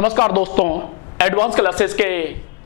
नमस्कार दोस्तों, advance classes के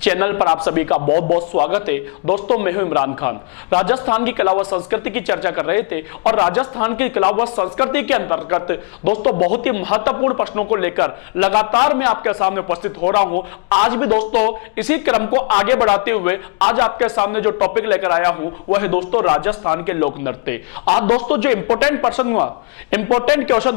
चैनल पर आप सभी का बहुत बहुत स्वागत है। दोस्तों मैं हूं इमरान खान। राजस्थान की कला व संस्कृति की चर्चा कर रहे थे और राजस्थान की कला व संस्कृति के अंतर्गत दोस्तों बहुत ही महत्वपूर्ण प्रश्नों को लेकर लगातार मैं आपके सामने उपस्थित हो रहा हूं। आज भी दोस्तों इसी क्रम को आगे बढ़ाते हुए आज आपके सामने जो टॉपिक लेकर आया हूं वह है दोस्तों राजस्थान के लोक नृत्य। आज दोस्तों जो इंपॉर्टेंट प्रश्न हुआ, इंपॉर्टेंट क्वेश्चन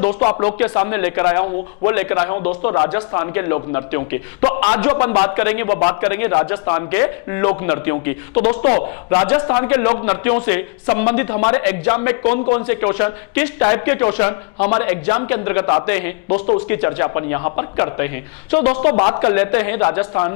दोस्तों आप लोग के सामने लेकर आया हूं, वो लेकर आया हूं दोस्तों राजस्थान के लोक नृत्यों की। तो आज जो अपन बात करेंगे वह बात करेंगे राजस्थान के लोक नृत्यों की। तो दोस्तों राजस्थान के लोक नृत्यों से संबंधित हमारे एग्जाम में कौन कौन से क्वेश्चन, किस टाइप के क्वेश्चन हमारे एग्जाम के अंतर्गत आते हैं दोस्तों, उसकी चर्चा अपन यहां पर करते हैं। तो दोस्तों बात कर लेते हैं राजस्थान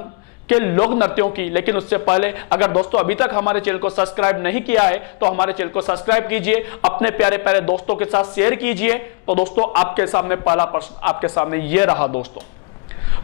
के लोक नृत्यों की। लेकिन उससे पहले अगर दोस्तों अभी तक हमारे चैनल को सब्सक्राइब नहीं किया है तो हमारे चैनल को सब्सक्राइब कीजिए, अपने प्यारे प्यारे दोस्तों के साथ शेयर कीजिए। तो दोस्तों आपके सामने पहला प्रश्न आपके सामने यह रहा। दोस्तों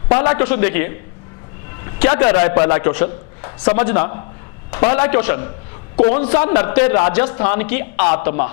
पहला क्वेश्चन देखिए क्या कह रहा है। पहला क्वेश्चन समझना। पहला क्वेश्चन, कौन सा नृत्य राजस्थान की आत्मा?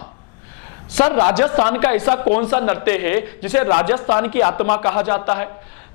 सर राजस्थान का ऐसा कौन सा नृत्य है जिसे राजस्थान की आत्मा कहा जाता है?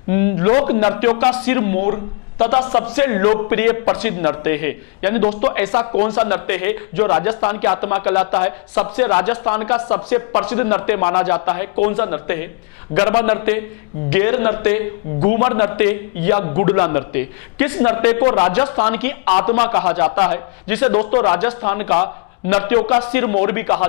लोक नृत्यों का सिरमौर तथा सबसे लोकप्रिय प्रसिद्ध नृत्य है। यानी दोस्तों ऐसा कौन सा नृत्य है जो राजस्थान की आत्मा कहलाता है, सबसे राजस्थान का सबसे प्रसिद्ध नृत्य माना जाता है? कौन सा नृत्य है? गरबा नृत्य, गेर नृत्य, घूमर नृत्य या गुडला नृत्य? किस नृत्य को राजस्थान की आत्मा कहा जाता है, जिसे दोस्तों राजस्थान का नृत्यों का सिरमौर भी कहा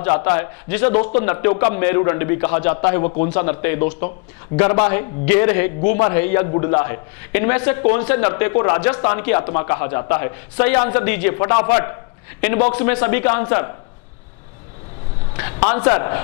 जाता है, जिसे दोस्तों नृत्यों का मेरुदंड भी कहा जाता है? वो कौन सा नृत्य है दोस्तों? गरबा है, गेर है, घूमर है या गुडला है? इनमें से कौन से नृत्य को राजस्थान की आत्मा कहा जाता है? सही आंसर दीजिए फटाफट, इनबॉक्स में सभी का आंसर।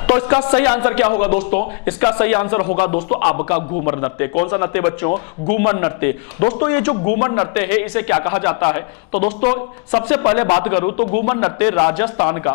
तो इसका सही आंसर क्या होगा दोस्तों? इसका सही आंसर होगा दोस्तों आपका घूमर नृत्य। कौन सा नृत्य बच्चों? घूमर नृत्य। दोस्तों ये जो घूमर नृत्य है इसे क्या कहा जाता है? तो दोस्तों सबसे पहले बात करूं तो घूमर नृत्य राजस्थान का,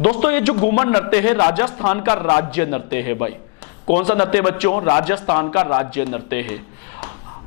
दोस्तों ये जो घूमर नृत्य है राजस्थान का राज्य नृत्य है भाई। कौन सा नृत्य बच्चों? राजस्थान का राज्य नृत्य है।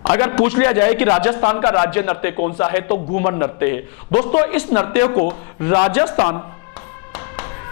अगर पूछ लिया जाए कि राजस्थान का राज्य नृत्य कौन सा है तो घूमर नृत्य है। दोस्तों इस नृत्य को राजस्थान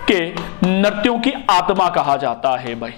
के नृत्यों की आत्मा कहा जाता है भाई।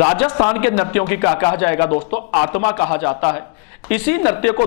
राजस्थान के नृत्यों की क्या कहा जाएगा दोस्तों? आत्मा कहा जाता है। इसी नृत्य को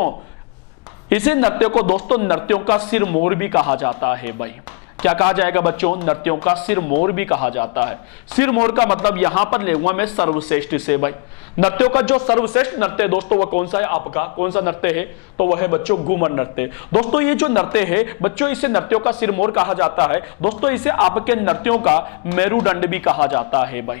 दोस्तों नृत्यों का सिरमौर भी कहा जाता है भाई। क्या कहा जाएगा बच्चों? नृत्यों का सिरमौर भी कहा जाता है। सिरमौर का मतलब यहां पर लेऊंगा मैं सर्वश्रेष्ठ से भाई। नृत्यों का जो सर्वश्रेष्ठ नृत्य है दोस्तों वह कौन सा है आपका? कौन सा नृत्य है? तो वह है बच्चों घूमर नृत्य। दोस्तों ये जो नृत्य है बच्चों इसे नृत्यों का सिरमौर कहा जाता है। दोस्तों इसे आपके नृत्यों का मेरुदंड भी कहा जाता है भाई।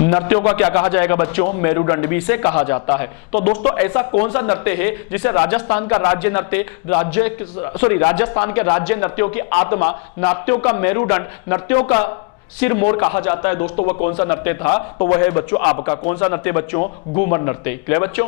नृत्यों का क्या कहा जाएगा बच्चों? मेरुदंड भी इसे कहा जाता है। तो दोस्तों ऐसा कौन सा नृत्य है जिसे राजस्थान का राज्य नृत्य राजस्थान के राज्य नृत्यों की आत्मा, नृत्यों का मेरुदंड, नृत्यों का सिरमौर कहा जाता है? दोस्तों वह कौन सा नृत्य था? तो वह है बच्चों आपका कौन सा नृत्य बच्चों? घूमर नृत्य। क्लियर बच्चों?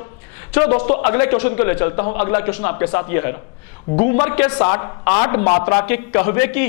चलो दोस्तों अगले क्वेश्चन को ले चलता हूं। अगला क्वेश्चन आपके साथ यह है, घूमर के साथ 8 मात्रा के कहवे की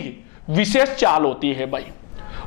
विशेष चाल होती है भाई।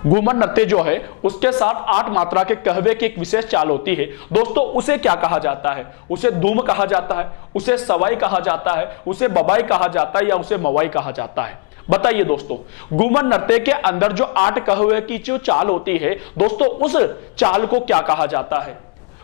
घूमर नृत्य जो है उसके साथ 8 मात्रा के कहवे की एक विशेष चाल होती है दोस्तों, उसे क्या कहा जाता है? उसे धूम कहा जाता है, उसे सवाई कहा जाता है, उसे बबाई कहा जाता है या उसे मवाई कहा जाता है? बताइए दोस्तों। घूमर नृत्य के अंदर जो 8 कहवे की जो चाल होती है दोस्तों उस चाल को क्या कहा जाता है?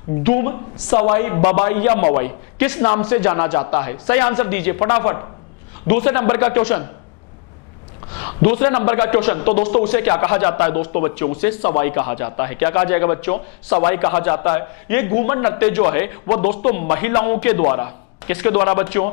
धूम, सवाई, बबाई या मवाई? किस नाम से जाना जाता है? सही आंसर दीजिए फटाफट। दूसरे नंबर का क्वेश्चन तो दोस्तों उसे क्या कहा जाता है दोस्तों बच्चों? उसे सवाई कहा जाता है। क्या कहा जाएगा बच्चों? सवाई कहा जाता है। ये घूमर नृत्य जो है वह दोस्तों महिलाओं के द्वारा, किसके द्वारा बच्चों?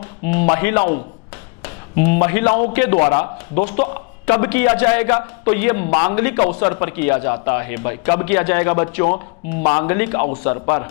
महिलाओं के द्वारा दोस्तों कब किया जाएगा? तो ये मांगलिक अवसर पर किया जाता है भाई। कब किया जाएगा बच्चों? मांगलिक अवसर पर।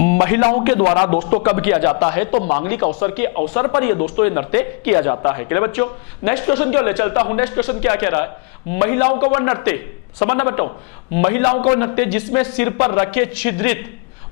महिलाओं के द्वारा दोस्तों कब किया जाता है? तो मांगलिक अवसर के अवसर पर ये दोस्तों ये नृत्य किया जाता है। क्लियर बच्चों? नेक्स्ट क्वेश्चन क्या ले चलता हूं। नेक्स्ट क्वेश्चन क्या कह रहा है? महिलाओं का वह नृत्य, समझना बेटो, महिलाओं का नृत्य जिसमें सिर पर रखे छिद्रित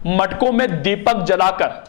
मटकों में दीपक जलाकर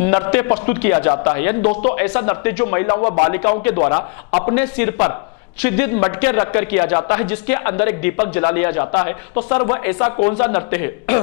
नृत्य प्रस्तुत किया जाता है। यानी दोस्तों ऐसा नृत्य जो महिलाओं व बालिकाओं के द्वारा अपने सिर पर छिद्रित मटके रखकर किया जाता है, जिसके अंदर एक दीपक जला लिया जाता है। तो सर वह ऐसा कौन सा नृत्य है?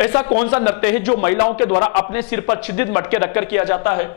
ऐसा कौन सा नृत्य है जो महिलाओं के द्वारा अपने सिर पर छिद्रित मटके रखकर किया जाता है?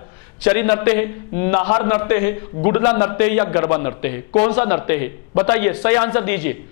चरी नृत्य है, नाहर नृत्य है, गुडला नृत्य है या गरबा नृत्य है? कौन सा नृत्य है बताइए, सही आंसर दीजिए।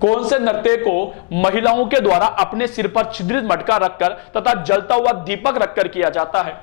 कौन से नृत्य को महिलाओं के द्वारा अपने सिर पर छिद्रित मटका रखकर तथा जलता हुआ दीपक रखकर किया जाता है?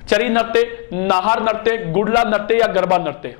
चरी नृत्य, नाहर नृत्य, गुडला नृत्य या गरबा नृत्य?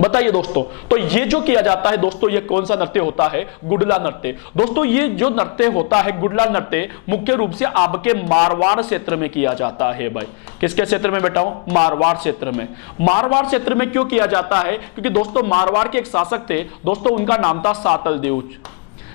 बताइए दोस्तों। तो ये जो किया जाता है दोस्तों, ये कौन सा नृत्य होता है? गुडला नृत्य। दोस्तों ये जो नृत्य होता है गुडला नृत्य, मुख्य रूप से आपके मारवाड़ क्षेत्र में किया जाता है भाई। किसके क्षेत्र में बेटा? मारवाड़ क्षेत्र में। मारवाड़ क्षेत्र में क्यों किया जाता है? क्योंकि दोस्तों मारवाड़ के एक शासक थे दोस्तों, उनका नाम था सातल देव।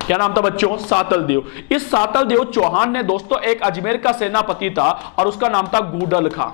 क्या नाम था बच्चों? सातल देव। इस सातल देव चौहान ने दोस्तों एक अजमेर का सेनापति था और उसका नाम था गुडल खां।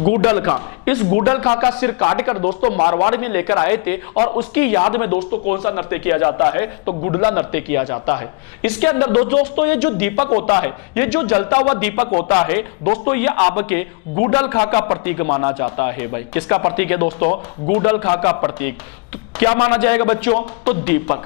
गुडल खां, इस गुडल खां का सिर काटकर दोस्तों मारवाड़ में लेकर आए थे और उसकी याद में दोस्तों कौन सा नृत्य किया जाता है? तो गुडला नृत्य किया जाता है। इसके अंदर दोस्तों ये जो दीपक होता है, ये जो जलता हुआ दीपक होता है दोस्तों, ये आपके गुडल खां का प्रतीक माना जाता है भाई। किसका प्रतीक है दोस्तों? गुडल खां का प्रतीक। तो क्या माना जाएगा बच्चों? तो दीपक।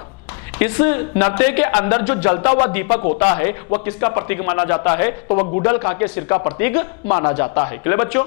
इस नृत्य के अंदर जो जलता हुआ दीपक होता है वह किसका प्रतीक माना जाता है? तो वह गुडल खां के सिर का प्रतीक माना जाता है। क्लियर बच्चों?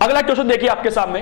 अगला क्वेश्चन देखिए आपके सामने,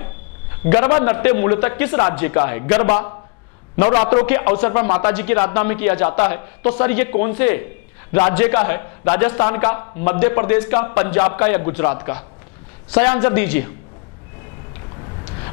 गरबा नृत्य मूलतः किस राज्य का है? गरबा नवरात्रों के अवसर पर माता जी की आराधना में किया जाता है। तो सर ये कौन से राज्य का है? राजस्थान का, मध्य प्रदेश का, पंजाब का या गुजरात का? सही आंसर दीजिए।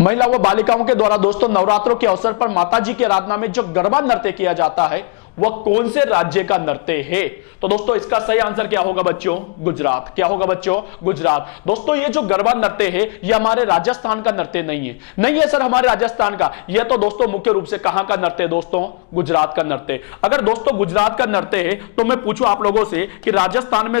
महिला व बालिकाओं के द्वारा दोस्तों नवरात्रों के अवसर पर माता जी की आराधना में जो गरबा नृत्य किया जाता है वह कौन से राज्य का नृत्य है? तो दोस्तों इसका सही आंसर क्या होगा बच्चों? गुजरात। क्या होगा बच्चों? गुजरात। दोस्तों ये जो गरबा नृत्य है ये हमारे राजस्थान का नृत्य नहीं है। नहीं है सर हमारे राजस्थान का, यह तो दोस्तों मुख्य रूप से कहां का नृत्य है दोस्तों? गुजरात का नृत्य। अगर दोस्तों गुजरात का नृत्य है तो मैं पूछूं आप लोगों से कि राजस्थान में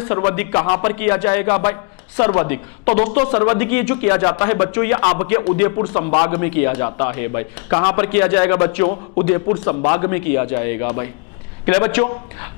सर्वाधिक कहां पर किया जाएगा भाई? सर्वाधिक। तो दोस्तों सर्वाधिक ये जो किया जाता है बच्चों, ये आपके उदयपुर संभाग में किया जाता है भाई। कहां पर किया जाएगा बच्चों? उदयपुर संभाग में किया जाएगा भाई। क्लियर बच्चों?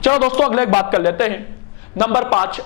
चलो दोस्तों अगले एक बात कर लेते हैं। नंबर 5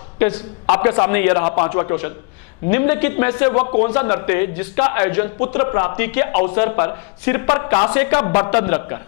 आपके सामने ये रहा 5वां क्वेश्चन। निम्नलिखित में से वह कौन सा नृत्य है जिसका आयोजन पुत्र प्राप्ति के अवसर पर सिर पर कांसे का बर्तन रखकर,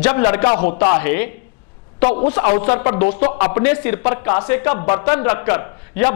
जब लड़का होता है तो उस अवसर पर दोस्तों अपने सिर पर कांसे का बर्तन रखकर या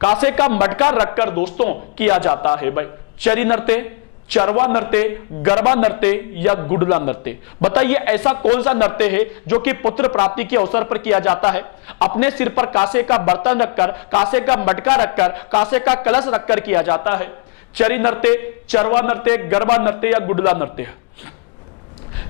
कांसे का मटका रखकर दोस्तों किया जाता है भाई? चरी नृत्य, चरवा नृत्य, गरबा नृत्य या गुडला नृत्य? बताइए ऐसा कौन सा नृत्य है जो कि पुत्र प्राप्ति के अवसर पर किया जाता है? अपने सिर पर कांसे का बर्तन रखकर, कांसे का मटका रखकर, कांसे का कलश रखकर किया जाता है? चरी नृत्य, चरवा नृत्य, गरबा नृत्य या गुडला नृत्य?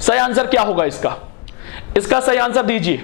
सही आंसर क्या होगा इसका? इसका सही आंसर दीजिए।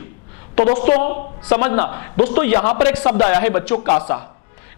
तो दोस्तों समझना, दोस्तों यहां पर एक शब्द आया है बच्चों कांसा।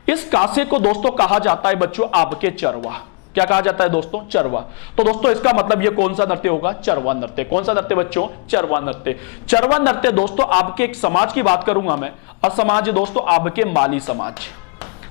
इस कांसे को दोस्तों कहा जाता है बच्चों आपके चरवा। क्या कहा जाता है दोस्तों? चरवा। तो दोस्तों इसका मतलब ये कौन सा नृत्य होगा? चरवा नृत्य। कौन सा नृत्य बच्चों? चरवा नृत्य। चरवा नृत्य दोस्तों आपके एक समाज की बात करूंगा मैं, और समाज दोस्तों आपके माली समाज।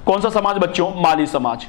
कौन सा समाज बच्चों? माली समाज।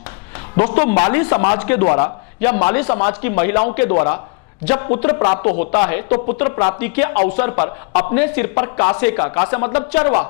दोस्तों माली समाज के द्वारा या माली समाज की महिलाओं के द्वारा जब पुत्र प्राप्त होता है तो पुत्र प्राप्ति के अवसर पर अपने सिर पर कांसे का, कांसा मतलब चरवा,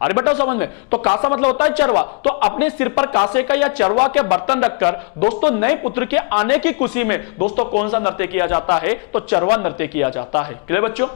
अरे बेटा समझ में, तो कांसा मतलब होता है चरवा, तो अपने सिर पर कांसे का या चरवा के बर्तन रखकर दोस्तों नए पुत्र के आने की खुशी में दोस्तों कौन सा नृत्य किया जाता है? तो चरवा नृत्य किया जाता है। क्लियर बच्चों?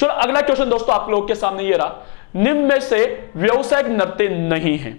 चलो अगला क्वेश्चन दोस्तों आप लोगों के सामने ये रहा, निम्न में से व्यावसायिक नृत्य नहीं है।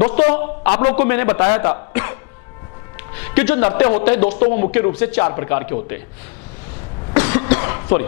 दोस्तों आप लोग को मैंने बताया था कि जो नृत्य होते हैं दोस्तों वो मुख्य रूप से 4 प्रकार के होते हैं। सॉरी,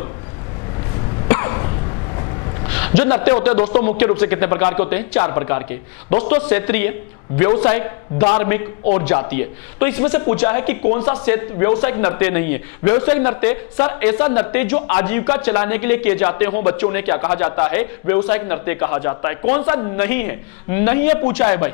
जो नृत्य होते हैं दोस्तों मुख्य रूप से कितने प्रकार के होते हैं? 4 प्रकार के दोस्तों, क्षेत्रीय, व्यवसायिक, धार्मिक और जातीय। तो इसमें से पूछा है कि कौन सा व्यवसायिक नृत्य नहीं है? व्यवसायिक नृत्य सर ऐसा नृत्य जो आजीविका चलाने के लिए किए जाते हो बच्चों ने क्या कहा जाता है? व्यवसायिक नृत्य कहा जाता है। कौन सा नहीं है? नहीं है पूछा है भाई।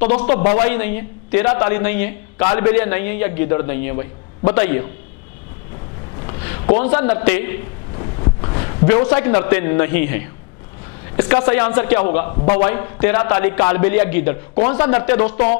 तो दोस्तों भवाई नहीं है, तेरा ताली नहीं है, कालबेलिया नहीं है या गिदड़ नहीं है भाई? बताइए कौन सा नृत्य व्यवसायिक नृत्य नहीं है? इसका सही आंसर क्या होगा? भवाई, तेरा ताली, कालबेल या गीदड़। कौन सा नृत्य दोस्तों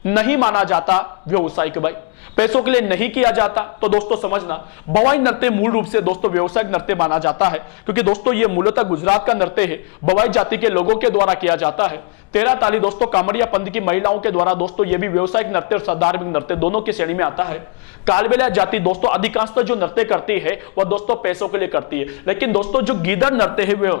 नहीं माना जाता व्यवसायिक भाई? पैसों के लिए नहीं किया जाता। तो दोस्तों समझना, भवाई नृत्य मूल रूप से दोस्तों व्यवसायिक नृत्य माना जाता है, क्योंकि दोस्तों ये मूलतः गुजरात का नृत्य है, भवाई जाति के लोगों के द्वारा किया जाता है। तेरा ताली दोस्तों कामड़िया पंथ की महिलाओं के द्वारा दोस्तों ये भी व्यवसायिक नृत्य और धार्मिक नृत्य दोनों की श्रेणी में आता है। कालबेलिया जाति दोस्तों अधिकांशतः जो नृत्य करती है वह दोस्तों पैसों के लिए करती है, लेकिन दोस्तों जो गीदड़ नृत्य है वह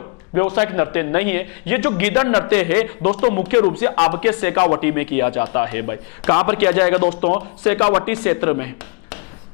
व्यवसायिक नृत्य नहीं है। ये जो गीदड़ नृत्य है दोस्तों मुख्य रूप से आपके शेखावटी में किया जाता है भाई। कहां पर किया जाएगा दोस्तों? शेखावटी क्षेत्र में,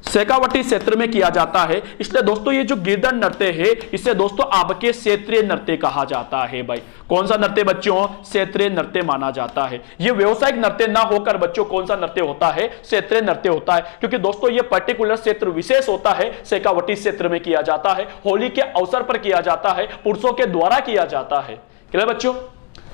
शेखावटी क्षेत्र में किया जाता है। इसलिए दोस्तों ये जो गिरधर नृत्य है इसे दोस्तों आपके क्षेत्रीय नृत्य कहा जाता है भाई। कौन सा नृत्य बच्चों? क्षेत्रीय नृत्य माना जाता है। ये व्यवसायिक नृत्य ना होकर बच्चों कौन सा नृत्य होता है? क्षेत्रीय नृत्य होता है, क्योंकि दोस्तों ये पर्टिकुलर क्षेत्र विशेष होता है, शेखावटी क्षेत्र में किया जाता है, होली के अवसर पर किया जाता है, पुरुषों के द्वारा किया जाता है। क्लियर बच्चों?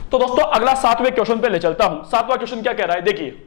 तो दोस्तों अगला 7वें क्वेश्चन पे ले चलता हूं। 7वां क्वेश्चन क्या कह रहा है देखिए।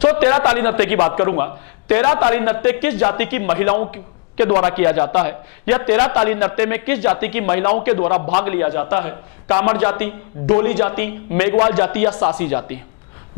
तो तेरा ताली नृत्य की बात करूंगा। तेरा ताली नृत्य किस जाति की महिलाओं के द्वारा किया जाता है, या तेरा ताली नृत्य में किस जाति की महिलाओं के द्वारा भाग लिया जाता है? कामड़ जाति, डोली जाति, मेघवाल जाति या सासी जाति?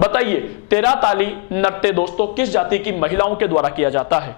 बताइए तेरा ताली नृत्य दोस्तों किस जाति की महिलाओं के द्वारा किया जाता है?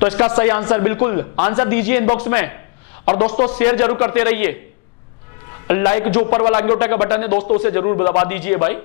तो इसका सही आंसर बिल्कुल आंसर दीजिए इनबॉक्स में, और दोस्तों शेयर जरूर करते रहिए। लाइक जो ऊपर वाला अंगूठे का बटन है दोस्तों उसे जरूर दबा दीजिए भाई।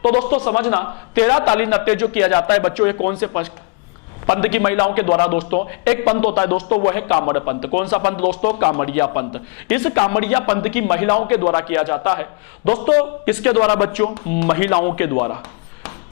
तो दोस्तों समझना तेरा ताली नृत्य जो किया जाता है बच्चों ये कौन से पंथ की महिलाओं के द्वारा दोस्तों? एक पंथ होता है दोस्तों वो है कामड़ पंथ। कौन सा पंथ दोस्तों? कामड़िया पंथ। इस कामड़िया पंथ की महिलाओं के द्वारा किया जाता है दोस्तों। किसके द्वारा बच्चों? महिलाओं के द्वारा।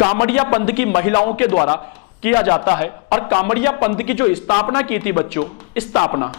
कामड़िया पंथ की महिलाओं के द्वारा किया जाता है। और कामड़िया पंथ की जो स्थापना की थी बच्चों, स्थापना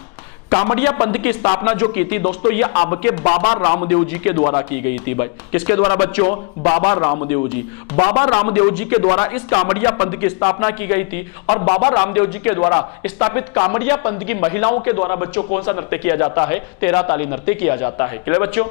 कामड़िया पंथ की स्थापना जो की थी दोस्तों ये आपके बाबा रामदेव जी के द्वारा की गई थी भाई। किसके द्वारा बच्चों? बाबा रामदेव जी। बाबा रामदेव जी के द्वारा इस कामड़िया पंथ की स्थापना की गई थी, और बाबा रामदेव जी के द्वारा स्थापित कामड़िया पंथ की महिलाओं के द्वारा बच्चों कौन सा नृत्य किया जाता है? तेरा ताली नृत्य किया जाता है। क्लियर बच्चों?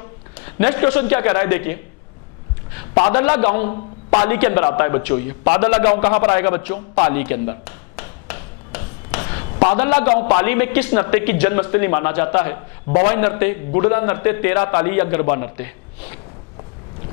नेक्स्ट क्वेश्चन क्या कह रहा है देखिए। पादरला गांव पाली के अंदर आता है बच्चों। ये पादरला गांव कहां पर आएगा बच्चों? पाली के अंदर। पादरला गांव पाली में किस नृत्य की जन्मस्थली माना जाता है? बवाई नृत्य, गुडला नृत्य, तेरा ताली या गरबा नृत्य?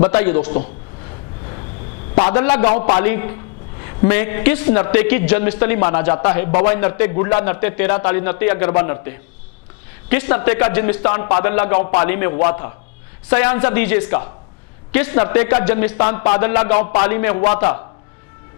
बताइए दोस्तों पादरला गांव पाली में किस नृत्य की जन्मस्थली माना जाता है? बवाई नृत्य, गुडला नृत्य, तेरा ताली नृत्य या गरबा नृत्य? किस नृत्य का जन्म स्थान पादरला गांव पाली में हुआ था? सही आंसर दीजिए इसका। किस नृत्य का जन्म स्थान पादरला गांव पाली में हुआ था?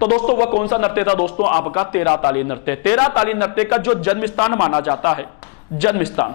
तो दोस्तों वह कौन सा नृत्य था दोस्तों? आपका तेरा ताली नृत्य। तेरा ताली नृत्य का जो जन्म स्थान माना जाता है, जन्म स्थान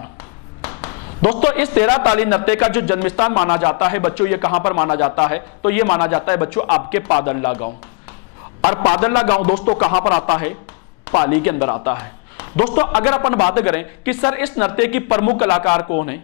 दोस्तों इस तेरा ताली नृत्य का जो जन्म स्थान माना जाता है बच्चों ये कहां पर माना जाता है? तो ये माना जाता है बच्चों आपके पादरला गांव। और पादरला गांव दोस्तों कहां पर आता है? पाली के अंदर आता है। दोस्तों अगर अपन बात करें कि सर इस नृत्य की प्रमुख कलाकार कौन है,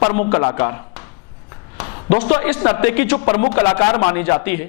प्रमुख कलाकार दोस्तों इस नृत्य की जो प्रमुख कलाकार मानी जाती है,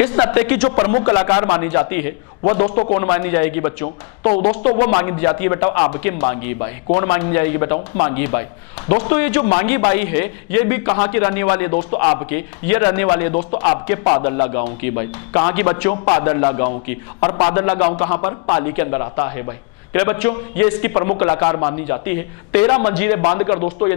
इस नृत्य की जो प्रमुख कलाकार मानी जाती है वह दोस्तों कौन मानी जाएगी बच्चों? तो दोस्तों वह मांगी जाती है बेटा आपके मांगी बाई। कौन मांगी जाएगी बेटा? मांगी बाई। दोस्तों ये जो मांगी बाई है ये भी कहां की रहने वाली है दोस्तों? आपके ये रहने वाली है दोस्तों आपके पादरला गांव की भाई। कहां की बच्चों? पादरला गांव की। और पादरला गांव कहां पर? पाली के अंदर आता है भाई। क्या बच्चों ये इसकी प्रमुख कलाकार मानी जाती है। 13 मंजीरें बांधकर दोस्तों ये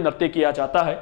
नृत्य किया जाता है।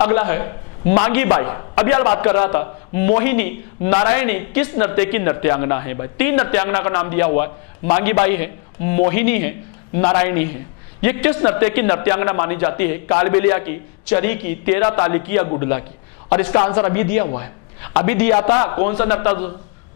अगला है मांगी बाई। अभी यार बात कर रहा था मोहिनी, नारायणी किस नृत्य की नृत्यांगना है भाई? 3 नृत्यांगना का नाम दिया हुआ है। मांगी बाई है, मोहिनी है, नारायणी है। ये किस नृत्य की नृत्यांगना मानी जाती है? कालबेलिया की, चरी की, तेरा ताली की या गुडला की? और इसका आंसर अभी दिया हुआ है, अभी दिया था। कौन सा नृत्य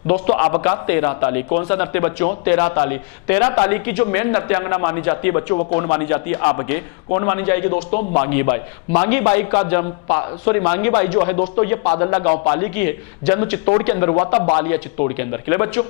दोस्तों? आपका तेरा ताली। कौन सा नृत्य बच्चों? तेरा ताली। तेरा ताली की जो मेन नृत्यांगना मानी जाती है बच्चों वो कौन मानी जाती है? आपके कौन मानी जाएगी दोस्तों? मांगी बाई। मांगी बाई का जन्म मांगी बाई जो है दोस्तों ये पादरला गांव पाली की है। जन्म चित्तौड़ के अंदर हुआ था, बालिया चित्तौड़ के अंदर। क्लियर बच्चों?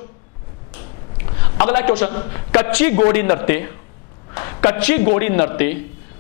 अगला क्वेश्चन, कच्ची घोड़ी नृत्य, कच्ची घोड़ी नृत्य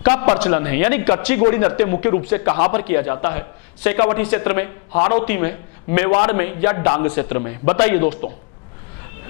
का प्रचलन है, यानी कच्ची घोड़ी नृत्य मुख्य रूप से कहां पर किया जाता है? शेखावटी क्षेत्र में, हाड़ौती में, मेवाड़ में या डांग क्षेत्र में? बताइए दोस्तों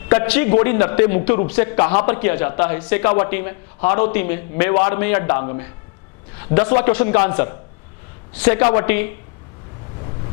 कच्ची घोड़ी नृत्य मुख्य रूप से कहां पर किया जाता है? शेखावटी में, हाड़ौती में, मेवाड़ में या डांग में? 10वां क्वेश्चन का आंसर शेखावटी,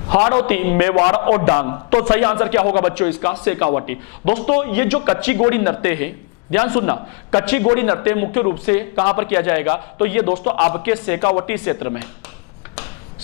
हाड़ौती, मेवाड़ और डांग। तो सही आंसर क्या होगा बच्चों इसका? शेखावटी। दोस्तों ये जो कच्ची घोड़ी नृत्य है, ध्यान सुनना, कच्ची घोड़ी नृत्य मुख्य रूप से कहां पर किया जाएगा? तो ये दोस्तों आपके शेखावटी क्षेत्र में,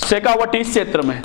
शेखावटी क्षेत्र में,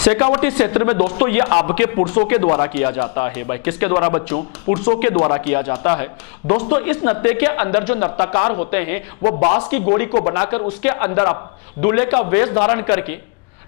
शेखावटी क्षेत्र में दोस्तों ये आपके पुरुषों के द्वारा किया जाता है भाई। किसके द्वारा बच्चों? पुरुषों के द्वारा किया जाता है। दोस्तों इस नृत्य के अंदर जो नर्तकार होते हैं वो बांस की गोली को बनाकर उसके अंदर दूल्हे का वेश धारण करके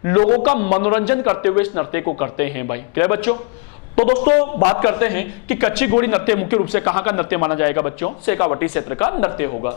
लोगों का मनोरंजन करते हुए इस नृत्य को करते हैं भाई। क्या बच्चों? तो दोस्तों बात करते हैं कि कच्ची घोड़ी नृत्य मुख्य रूप से कहां का नृत्य माना जाएगा बच्चों? शेखावटी क्षेत्र का नृत्य होगा।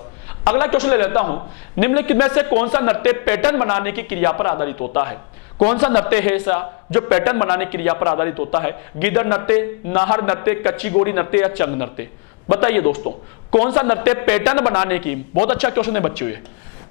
अगला क्वेश्चन ले लेता हूं, निम्नलिखित में से कौन सा नृत्य पैटर्न बनाने की क्रिया पर आधारित होता है? कौन सा नृत्य है ऐसा जो पैटर्न बनाने की क्रिया पर आधारित होता है? गिदड़ नृत्य, नाहर नृत्य, कच्ची घोड़ी नृत्य या चंग नृत्य? बताइए दोस्तों, कौन सा नृत्य पैटर्न बनाने की, बहुत अच्छा क्वेश्चन है बच्चों ये,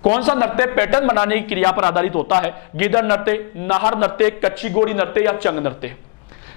कौन सा नृत्य पैटर्न बनाने की क्रिया पर आधारित होता है? गिदड़ नृत्य, नाहर नृत्य, कच्ची घोड़ी नृत्य या चंग नृत्य?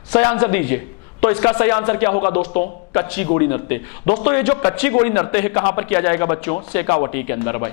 सही आंसर दीजिए। तो इसका सही आंसर क्या होगा दोस्तों? कच्ची घोड़ी नृत्य। दोस्तों ये जो कच्ची घोड़ी नृत्य है कहां पर किया जाएगा बच्चों? शेखावटी के अंदर भाई।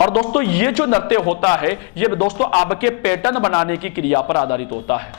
और दोस्तों ये जो नृत्य होता है ये दोस्तों आपके पैटर्न बनाने की क्रिया पर आधारित होता है।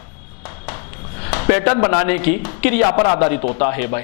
पैटर्न बनाने की क्रिया पर आधारित होता है भाई।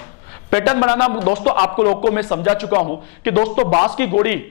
पैटर्न बनाना दोस्तों आपको लोगों को मैं समझा चुका हूं कि दोस्तों बांस की घोड़ी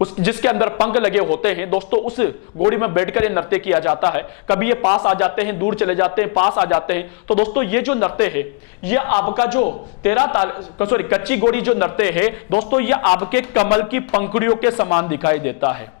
उस जिसके अंदर पंख लगे होते हैं दोस्तों, उस घोड़ी में बैठकर ये नृत्य किया जाता है। कभी ये पास आ जाते हैं, दूर चले जाते हैं, पास आ जाते हैं। तो दोस्तों ये जो नृत्य है ये आपका जो कच्ची घोड़ी जो नृत्य है दोस्तों ये आपके कमल की पंखुड़ियों के समान दिखाई देता है।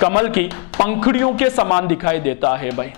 कमल की पंखुड़ियों के समान दिखाई देता है भाई।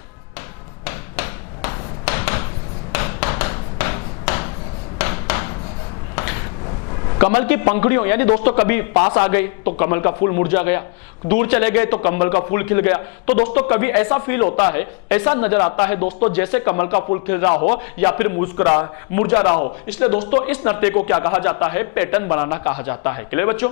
कमल की पंखुड़ियों यानी दोस्तों कभी पास आ गए तो कमल का फूल मुरझा गया, दूर चले गए तो कमल का फूल खिल गया। तो दोस्तों कभी ऐसा फील होता है, ऐसा नजर आता है दोस्तों जैसे कमल का फूल खिल रहा हो या फिर मुरझा रहा हो। इसलिए दोस्तों इस नृत्य को क्या कहा जाता है? पैटर्न बनाना कहा जाता है। क्लियर बच्चों?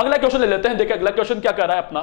अगला क्वेश्चन ले लेते हैं। देखिए अगला क्वेश्चन क्या कह रहा है अपना,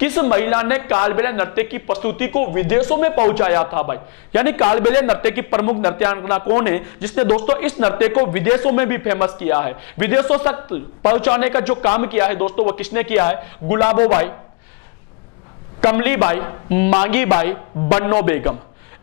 किस महिला ने कालबेलिया नृत्य की प्रस्तुति को विदेशों में पहुंचाया था भाई? यानी कालबेलिया नृत्य की प्रमुख नृत्यांगना कौन है जिसने दोस्तों इस नृत्य को विदेशों में भी फेमस किया है? विदेशों तक पहुंचाने का जो काम किया है दोस्तों वो किसने किया है? गुलाबो बाई, कमली बाई, मांगी बाई, बन्नो बेगम।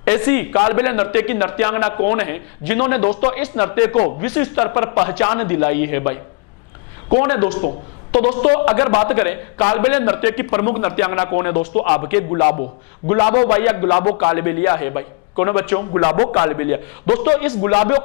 ऐसी कालबेलिया नृत्य की नृत्यांगना कौन है जिन्होंने दोस्तों इस नृत्य को विश्व स्तर पर पहचान दिलाई है भाई? कौन है दोस्तों? तो दोस्तों अगर बात करें कालबेलिया नृत्य की प्रमुख नृत्यांगना कौन है दोस्तों? आपके गुलाबो बाई या गुलाबो कालबेलिया है भाई। कौन है बच्चों? गुलाबो कालबेलिया। दोस्तों इस गुलाबो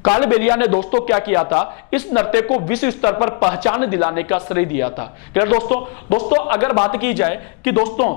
कालबेलिया ने दोस्तों क्या किया था? इस नृत्य को विश्व स्तर पर पहचान दिलाने का श्रेय दिया था। क्लियर दोस्तों अगर बात की जाए कि दोस्तों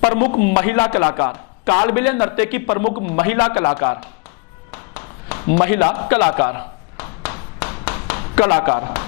प्रमुख महिला कलाकार, कालबेलिया नृत्य की प्रमुख महिला कलाकार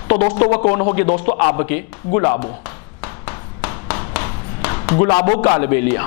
तो दोस्तों वह कौन होगी दोस्तों? आपके गुलाबो कालबेलिया।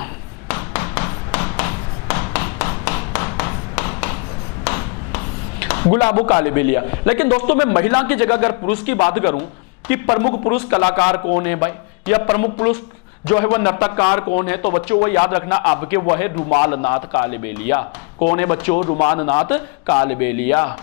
गुलाबो कालबेलिया। लेकिन दोस्तों मैं महिला की जगह अगर पुरुष की बात करूं कि प्रमुख पुरुष कलाकार कौन है भाई या प्रमुख पुरुष जो है वह नर्तककार कौन है, तो बच्चों वो याद रखना आपके वह है रुमालनाथ कालबेलिया। कौन है बच्चों? रुमालनाथ कालबेलिया।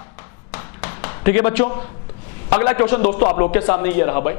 ठीक है बच्चों? अगला क्वेश्चन दोस्तों आप लोग के सामने ये रहा भाई।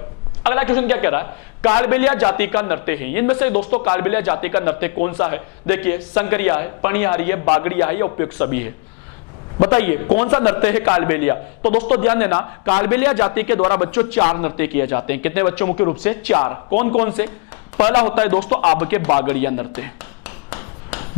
अगला क्वेश्चन क्या कह रहा है? कालबेलिया जाति का नृत्य है, इनमें से दोस्तों कालबेलिया जाति का नृत्य कौन सा है? देखिए संकरिया है, पणिहारी है, बागड़िया है या उपयुक्त सभी है? बताइए कौन सा नृत्य है कालबेलिया? तो दोस्तों ध्यान देना कालबेलिया जाति के द्वारा बच्चों 4 नृत्य किए जाते हैं। कितने बच्चों? मुख्य रूप से 4। कौन कौन से? पहला होता है दोस्तों आपके बागड़िया नृत्य।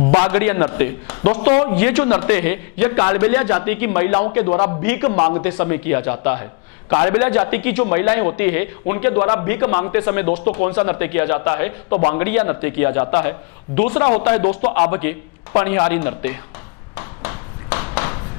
बागड़िया नृत्य दोस्तों ये जो नृत्य है यह कालबेलिया जाति की महिलाओं के द्वारा भीख मांगते समय किया जाता है। कालबेलिया जाति की जो महिलाएं होती है उनके द्वारा भीख मांगते समय दोस्तों कौन सा नृत्य किया जाता है? तो बागड़िया नृत्य किया जाता है। दूसरा होता है दोस्तों आपके पणिहारी नृत्य।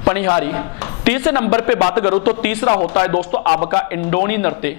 पणिहारी। तीसरे नंबर पे बात करूं तो तीसरा होता है दोस्तों आपका इंडोनी नृत्य।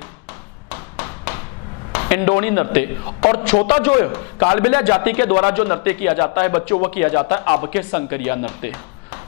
इंडोनी नृत्य। और चौथा जो कालबेलिया जाति के द्वारा जो नृत्य किया जाता है बच्चों वो किया जाता है आपके संकरिया नृत्य।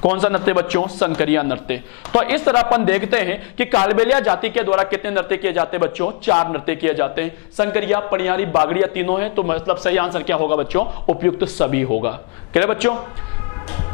कौन सा नृत्य बच्चों? संकरिया नृत्य। तो इस तरह अपन देखते हैं कि कालबेलिया जाति के द्वारा कितने नृत्य किए जाते हैं बच्चों? 4 नृत्य किए जाते हैं। संकरिया, पणिहारी, बागड़िया तीनों है। तो मतलब सही आंसर क्या होगा बच्चों? उपयुक्त सभी होगा। क्लियर बच्चों?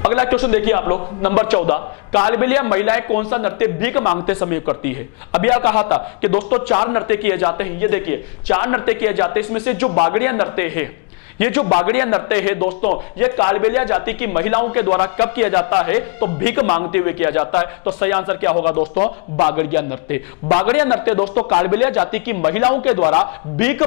अगला क्वेश्चन देखिए आप लोग, नंबर 14। कालबेलिया महिलाएं कौन सा नृत्य भीख मांगते समय करती है? अभी यह कहा था कि दोस्तों 4 नृत्य किए जाते हैं। ये देखिए 4 नृत्य किए जाते हैं। इसमें से जो बागड़िया नृत्य है, ये जो बागड़िया नृत्य है दोस्तों ये कालबेलिया जाति की महिलाओं के द्वारा कब किया जाता है? तो भीख मांगते हुए किया जाता है। तो सही आंसर क्या होगा दोस्तों? बागड़िया नृत्य। बागड़िया नृत्य दोस्तों कालबेलिया जाति की महिलाओं के द्वारा भीख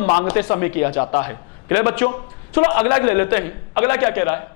मांगते समय किया जाता है। क्लियर बच्चों? चलो अगला ले लेते हैं। अगला क्या कह रहा है?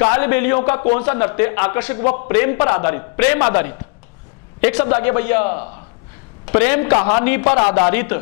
कालबेलियों का कौन सा नृत्य आकर्षक व प्रेम पर आधारित, प्रेम आधारित, एक शब्द आ गया भैया, प्रेम कहानी पर आधारित,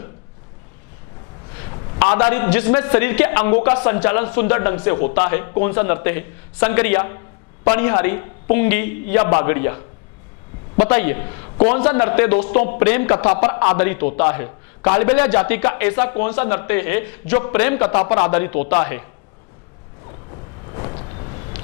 जिसमें शरीर के अंगों का संचालन सुंदर ढंग से होता है, कौन सा नृत्य है? संकरिया, पनिहारी, पुंगी या बागड़िया? बताइए कौन सा नृत्य दोस्तों प्रेम कथा पर आधारित होता है? कालबेलिया जाति का ऐसा कौन सा नृत्य है जो प्रेम कथा पर आधारित होता है?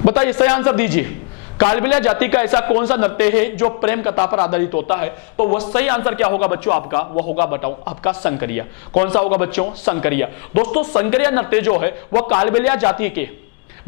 बताइए, सही आंसर दीजिए। कालबेलिया जाति का ऐसा कौन सा नृत्य है जो प्रेम कथा पर आधारित होता है? तो वह सही आंसर क्या होगा बच्चों आपका? वह होगा बताओ आपका संकरिया। कौन सा होगा बच्चों? संकरिया। दोस्तों संकरिया नृत्य जो है वह कालबेलिया जाति के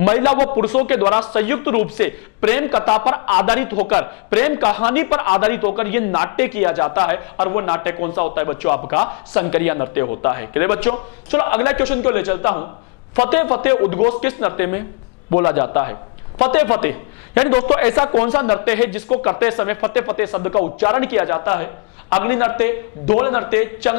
महिला व पुरुषों के द्वारा संयुक्त रूप से प्रेम कथा पर आधारित होकर, प्रेम कहानी पर आधारित होकर यह नाट्य किया जाता है, और वह नाट्य कौन सा होता है बच्चों? आपका संकरिया नृत्य होता है। क्लियर बच्चों? चलो अगला क्वेश्चन को ले चलता हूं। फतेह फतेह उद्घोष किस नृत्य में बोला जाता है? फतेह फतेह यानी दोस्तों ऐसा कौन सा नृत्य है जिसको करते समय फतेह फतेह शब्द का उच्चारण किया जाता है? अग्नि नृत्य, ढोल नृत्य, चंग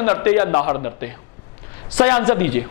नृत्य या नाहर नृत्य? सही आंसर दीजिए।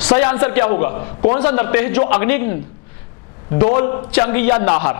सही आंसर क्या होगा? कौन सा नृत्य है जो अग्नि, ढोल, चंग या नाहर?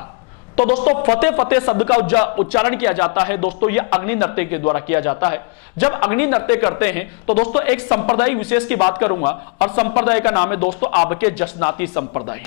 तो दोस्तों फतेह फतेह शब्द का उच्चारण किया जाता है दोस्तों यह अग्नि नृत्य के द्वारा किया जाता है। जब अग्नि नृत्य करते हैं तो दोस्तों एक संप्रदाय विशेष की बात करूंगा, और संप्रदाय का नाम है दोस्तों आपके जसनाती संप्रदाय।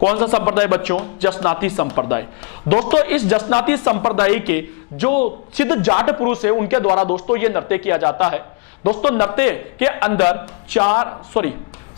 कौन सा संप्रदाय बच्चों? जसनाती संप्रदाय। दोस्तों इस जसनाती संप्रदाय के जो सिद्ध जाट पुरुष है उनके द्वारा दोस्तों यह नृत्य किया जाता है। दोस्तों नृत्य के अंदर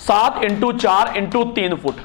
7 इंटू 4 इंटू 3 फुट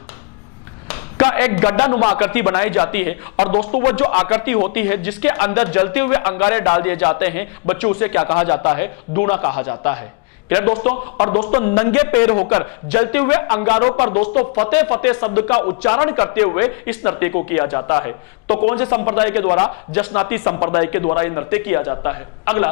का एक गड्ढा नुमा आकृति बनाई जाती है, और दोस्तों वो जो आकृति होती है जिसके अंदर जलते हुए अंगारे डाल दिए जाते हैं बच्चों, उसे क्या कहा जाता है? दूना कहा जाता है। क्लियर दोस्तों? और दोस्तों नंगे पैर होकर जलते हुए अंगारों पर दोस्तों फतेह फतेह शब्द का उच्चारण करते हुए इस नृत्य को किया जाता है। तो कौन से संप्रदाय के द्वारा? जसनाती संप्रदाय के द्वारा यह नृत्य किया जाता है। अगला,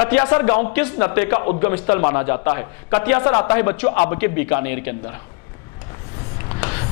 कतियासर गांव किस नृत्य का उद्गम स्थल माना जाता है? कतियासर आता है बच्चों आपके बीकानेर के अंदर।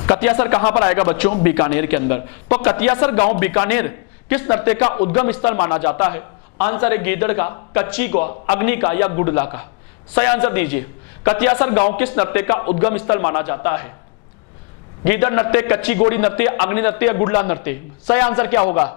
कतियासर कहां पर आएगा बच्चों? बीकानेर के अंदर। तो कतियासर गांव बीकानेर किस नृत्य का उद्गम स्थल माना जाता है? आंसर है गीदड़ का, कच्ची का, अग्नि का या गुडला का? सही आंसर दीजिए। कतियासर गांव किस नृत्य का उद्गम स्थल माना जाता है? गीदड़ नृत्य, कच्ची घोड़ी नृत्य, अग्नि नृत्य या गुडला नृत्य? सही आंसर क्या होगा?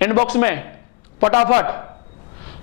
इनबॉक्स में फटाफट।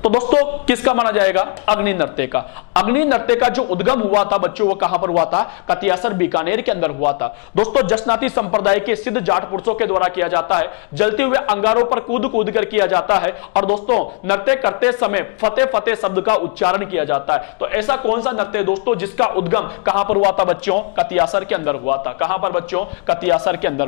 तो दोस्तों किसका माना जाएगा? अग्नि नृत्य का। अग्नि नृत्य का जो उद्गम हुआ था बच्चों वो कहां पर हुआ था? कतियासर बीकानेर के अंदर हुआ था। दोस्तों जसनाती संप्रदाय के सिद्ध जाट पुरुषों के द्वारा किया जाता है, जलते हुए अंगारों पर कूद कूद कर किया जाता है, और दोस्तों नृत्य करते समय फतेह फतेह शब्द का उच्चारण किया जाता है। तो ऐसा कौन सा नृत्य है दोस्तों जिसका उद्गम कहां पर हुआ था बच्चों? कतियासर के अंदर हुआ था। कहां पर बच्चों? कतियासर के अंदर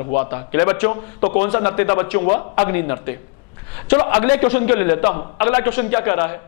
हुआ था। क्लियर बच्चों? तो कौन सा नृत्य था बच्चों? वह अग्नि नृत्य। चलो अगले क्वेश्चन को ले लेता हूं। अगला क्वेश्चन क्या कह रहा है?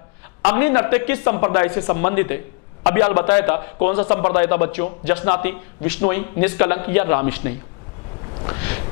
अग्नि नृत्य किस संप्रदाय से संबंधित है? अभी हाल बताया था कौन सा संप्रदाय था बच्चों? जसनाती, विष्णुई, निष्कलंक या रामिष्णई?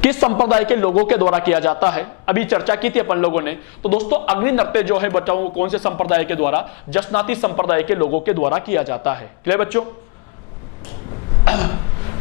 किस संप्रदाय के लोगों के द्वारा किया जाता है? अभी चर्चा की थी अपन लोगों ने। तो दोस्तों अग्नि नृत्य जो है बताओ कौन से संप्रदाय के द्वारा? जसनाती संप्रदाय के लोगों के द्वारा किया जाता है। क्लियर बच्चों?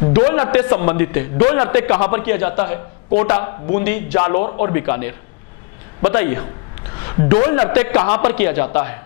ढोल नृत्य संबंधित है। ढोल नृत्य कहां पर किया जाता है? कोटा, बूंदी, जालोर और बीकानेर? बताइए ढोल नृत्य कहां पर किया जाता है?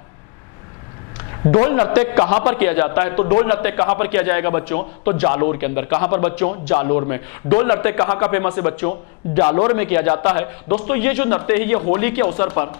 ढोल नृत्य कहां पर किया जाता है? तो ढोल नृत्य कहां पर किया जाएगा बच्चों? तो जालोर के अंदर। कहां पर बच्चों? जालोर में। ढोल नृत्य कहां का फेमस है बच्चों? जालोर में किया जाता है। दोस्तों ये जो नृत्य है ये होली के अवसर पर,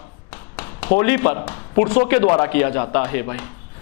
होली पर पुरुषों के द्वारा किया जाता है भाई।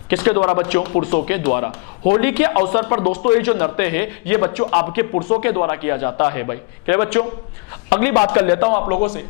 किसके द्वारा बच्चों? पुरुषों के द्वारा। होली के अवसर पर दोस्तों ये जो नृत्य है ये बच्चों आपके पुरुषों के द्वारा किया जाता है भाई। क्या बच्चों? अगली बात कर लेता हूं आप लोगों से।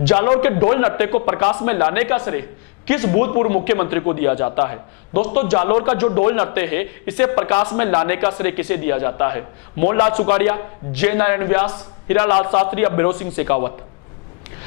जालोर के ढोल नृत्य को प्रकाश में लाने का श्रेय किस भूतपूर्व मुख्यमंत्री को दिया जाता है? दोस्तों जालोर का जो ढोल नृत्य है इसे प्रकाश में लाने का श्रेय किसे दिया जाता है? मोहनलाल सुखाड़िया, जय नारायण व्यास, हीरालाल शास्त्री या भैरव सिंह शेखावत?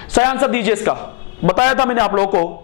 सही आंसर दीजिए इसका। बताया था मैंने आप लोगों को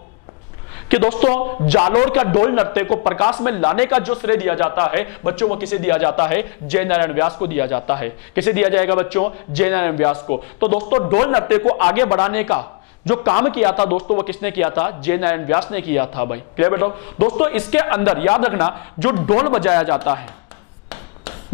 कि दोस्तों जालोर का ढोल नृत्य को प्रकाश में लाने का जो श्रेय दिया जाता है बच्चों वो किसे दिया जाता है? जय नारायण व्यास को दिया जाता है। किसे दिया जाएगा बच्चों? जय नारायण व्यास को। तो दोस्तों ढोल नृत्य को आगे बढ़ाने का जो काम किया था दोस्तों वो किसने किया था? जय नारायण व्यास ने किया था भाई। क्लियर बेटा? दोस्तों इसके अंदर याद रखना जो ढोल बजाया जाता है,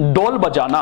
ढोल बजाना,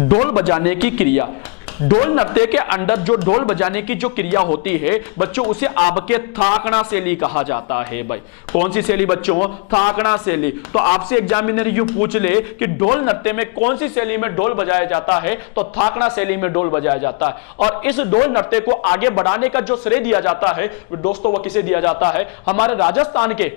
ढोल बजाने की क्रिया ढोल नृत्य के अंदर जो ढोल बजाने की जो क्रिया होती है बच्चों, उसे आपके थाकना शैली कहा जाता है भाई। कौन सी शैली बच्चों? थाकना शैली। तो आपसे एग्जामिनर यूं पूछ ले कि ढोल नृत्य में कौन सी शैली में ढोल बजाया जाता है, तो थाकना शैली में ढोल बजाया जाता है। और इस ढोल नृत्य को आगे बढ़ाने का जो श्रेय दिया जाता है दोस्तों, वह किसे दिया जाता है? हमारे राजस्थान के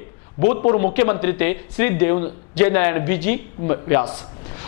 भूतपूर्व मुख्यमंत्री थे श्री जयनारायण जी व्यास।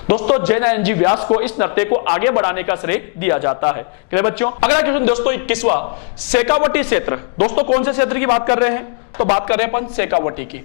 दोस्तों जयनारायण जी व्यास को इस नृत्य को आगे बढ़ाने का श्रेय दिया जाता है। क्लियर बच्चों? अगला क्वेश्चन दोस्तों 21वां, शेखावटी क्षेत्र। दोस्तों कौन से क्षेत्र की बात कर रहे हैं? तो बात कर रहे हैं अपन शेखावटी की।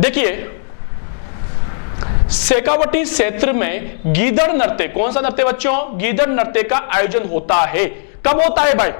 देखिए शेखावटी क्षेत्र में गीदड़ नृत्य, कौन सा नृत्य बच्चों? गीदड़ नृत्य का आयोजन होता है। कब होता है भाई?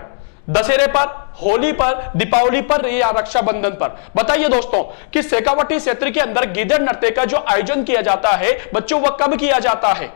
दशहरे पर, होली पर, दीपावली पर या रक्षाबंधन पर। बताइए दोस्तों कि शेखावटी क्षेत्र के अंदर गीदड़ नृत्य का जो आयोजन किया जाता है बच्चों, वह कब किया जाता है?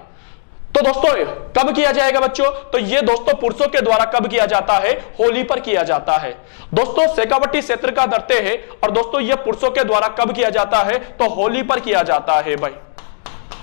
तो दोस्तों कब किया जाएगा बच्चों? तो ये दोस्तों पुरुषों के द्वारा कब किया जाता है? होली पर किया जाता है। दोस्तों शेखावटी क्षेत्र का नृत्य है और दोस्तों ये पुरुषों के द्वारा कब किया जाता है? तो होली पर किया जाता है भाई,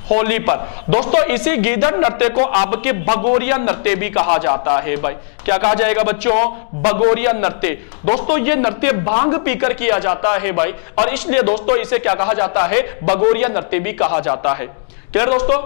होली पर। दोस्तों इसी गीदड़ नृत्य को आपके भगोरिया नृत्य भी कहा जाता है भाई। क्या कहा जाएगा बच्चों? भगोरिया नृत्य। दोस्तों ये नृत्य भांग पीकर किया जाता है भाई, और इसलिए दोस्तों इसे क्या कहा जाता है? भगोरिया नृत्य भी कहा जाता है। क्लियर दोस्तों?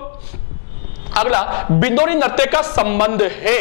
अगला बिंदोरी नृत्य का संबंध है।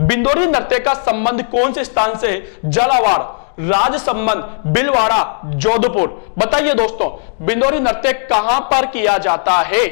बिंदोरी नृत्य का संबंध कौन से स्थान से है? झालावाड़, राजसमंद, भीलवाड़ा, जोधपुर। बताइए दोस्तों बिंदोरी नृत्य कहां पर किया जाता है?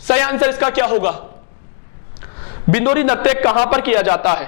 सही आंसर इसका क्या होगा? बिंदोरी नृत्य कहां पर किया जाता है?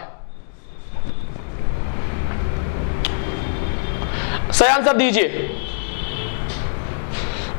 सही आंसर दीजिए।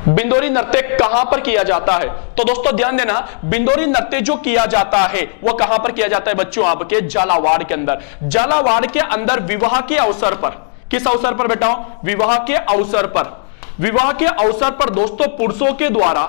बिंदोरी नृत्य कहां पर किया जाता है? तो दोस्तों ध्यान देना, बिंदोरी नृत्य जो किया जाता है वह कहां पर किया जाता है बच्चों? आपके झालावाड़ के अंदर। झालावाड़ के अंदर विवाह के अवसर पर। किस अवसर पर बेटा? विवाह के अवसर पर। विवाह के अवसर पर दोस्तों पुरुषों के द्वारा,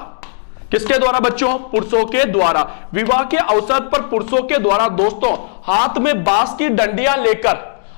किसके द्वारा बच्चों? पुरुषों के द्वारा। विवाह के अवसर पर पुरुषों के द्वारा दोस्तों हाथ में बांस की डंडियां लेकर,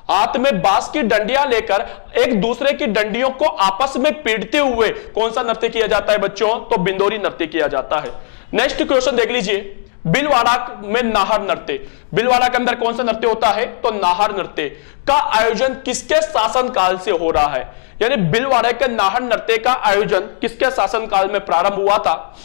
हाथ में बांस की डंडियां लेकर एक दूसरे की डंडियों को आपस में पीटते हुए कौन सा नृत्य किया जाता है बच्चों? तो बिंदोरी नृत्य किया जाता है। नेक्स्ट क्वेश्चन देख लीजिए, भीलवाड़ा में नाहर नृत्य। भीलवाड़ा के अंदर कौन सा नृत्य होता है? तो नाहर नृत्य का आयोजन किसके शासन काल से हो रहा है? यानी भीलवाड़ा के नाहर नृत्य का आयोजन किसके शासन काल में प्रारंभ हुआ था?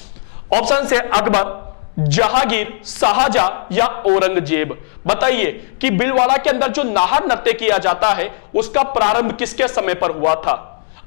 ऑप्शन से अकबर, जहांगीर, शाहजहां या औरंगजेब। बताइए कि भीलवाड़ा के अंदर जो नाहर नृत्य किया जाता है उसका प्रारंभ किसके समय पर हुआ था?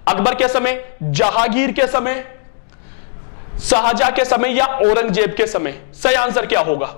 अकबर के समय, जहांगीर के समय, शाहजहां के समय या औरंगजेब के समय? सही आंसर क्या होगा?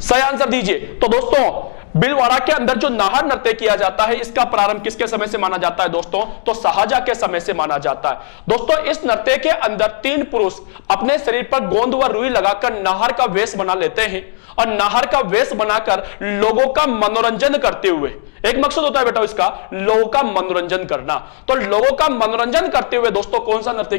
सही आंसर दीजिए। तो दोस्तों भीलवाड़ा के अंदर जो नाहर नृत्य किया जाता है इसका प्रारंभ किसके समय से माना जाता है दोस्तों? तो शाहजहां के समय से माना जाता है। दोस्तों इस नृत्य के अंदर 3 पुरुष अपने शरीर पर गोंद व रुई लगाकर नाहर का वेश बना लेते हैं और नाहर का वेश बनाकर लोगों का मनोरंजन करते हुए, एक मकसद होता है बेटा इसका, लोगों का मनोरंजन करना। तो लोगों का मनोरंजन करते हुए दोस्तों कौन सा नृत्य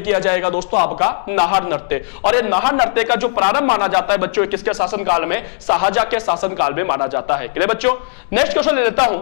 किया जाएगा दोस्तों? आपका नाहर नृत्य। और ये नाहर नृत्य का जो प्रारंभ माना जाता है बच्चों किसके शासन काल में? शाहजहां के शासन काल में माना जाता है। क्लियर बच्चों? नेक्स्ट क्वेश्चन ले लेता हूं।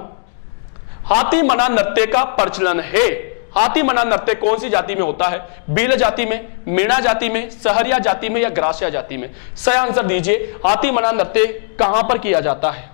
हाथी मना नृत्य का प्रचलन है। हाथी मना नृत्य कौन सी जाति में होता है? भील जाति में, मीणा जाति में, सहरिया जाति में या ग्रासिया जाति में? सही आंसर दीजिए। हाथी मना नृत्य कहां पर किया जाता है?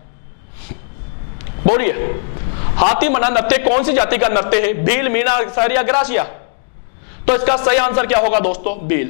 बोलिए, हाथी मना नृत्य कौन सी जाति का नृत्य है? भील, मीणा, सहरिया, ग्रासिया? तो इसका सही आंसर क्या होगा दोस्तों? भील।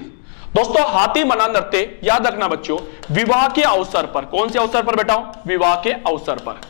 दोस्तों हाथी मना नृत्य याद रखना बच्चों, विवाह के अवसर पर। कौन से अवसर पर बेटा? विवाह के अवसर पर।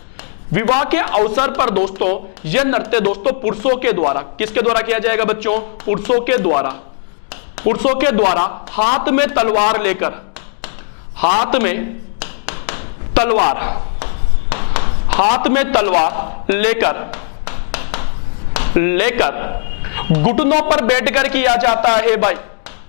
विवाह के अवसर पर दोस्तों यह नृत्य दोस्तों पुरुषों के द्वारा, किसके द्वारा किया जाएगा बच्चों? पुरुषों के द्वारा। पुरुषों के द्वारा हाथ में तलवार लेकर, हाथ में तलवार, हाथ में तलवार लेकर घुटनों पर बैठकर किया जाता है भाई।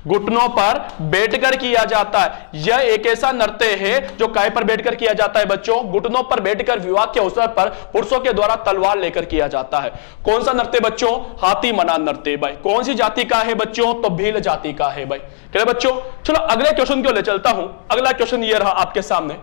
घुटनों पर बैठकर किया जाता है। यह एक ऐसा नृत्य है जो काय पर बैठकर किया जाता है बच्चों? घुटनों पर बैठकर विवाह के अवसर पर पुरुषों के द्वारा तलवार लेकर किया जाता है। कौन सा नृत्य बच्चों? हाथी मना नृत्य भाई। कौन सी जाति का है बच्चों? तो भील जाति का है भाई। क्या बच्चों? चलो अगले क्वेश्चन को ले चलता हूं। अगला क्वेश्चन ये रहा आपके सामने।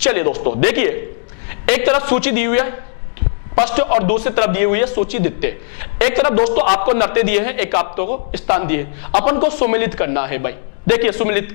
चलिए दोस्तों देखिए, एक तरफ सूची दी हुई है स्पष्ट और दूसरी तरफ दी हुई है सूची दित्य। एक तरफ दोस्तों आपको नृत्य दिए हैं, एक आपको स्थान दिए, अपन को सुमिलित करना है भाई। देखिए सुमिलित,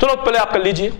चलो पहले आप कर लीजिए।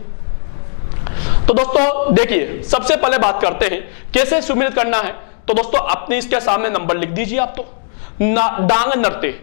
तो दोस्तों देखिए, सबसे पहले बात करते हैं कैसे सुमिलित करना है। तो दोस्तों अपने इसके सामने नंबर लिख दीजिए आप। तो डांग नृत्य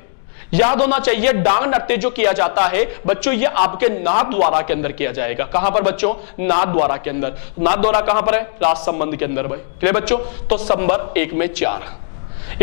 याद होना चाहिए। डांग नृत्य जो किया जाता है बच्चों, ये आपके नाद द्वारा के अंदर किया जाएगा। कहां पर बच्चों? नाद द्वारा के अंदर। नाद द्वारा कहां पर है? राज संबंध के अंदर भाई। क्लियर बच्चों? तो संबर 1 में 4,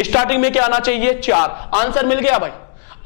स्टार्टिंग में क्या आना चाहिए? 4। आंसर मिल गया भाई,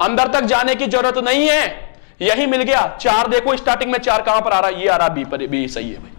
अंदर तक जाने की जरूरत नहीं है, यही मिल गया 4। देखो स्टार्टिंग में 4 कहां पर आ रहा है? ये आ रहा बी पर, बी सही है भाई,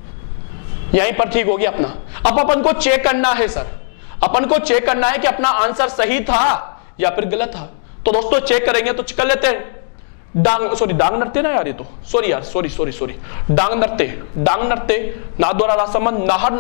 यहीं पर ठीक हो गया अपना। अब अपन को चेक करना है सर, अपन को चेक करना है कि अपना आंसर सही था या फिर गलत था। तो दोस्तों चेक करेंगे तो कर लेते हैं। डांग नृत्य ना यार, ये तो सॉरी यार, सॉरी डांग नृत्य नाद द्वारा राज संबंध। नाहर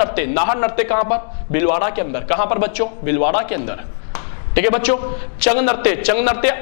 नृत्य कहां पर? भीलवाड़ा के अंदर। कहां पर बच्चों? भीलवाड़ा के अंदर। ठीक है बच्चों। चंग नृत्य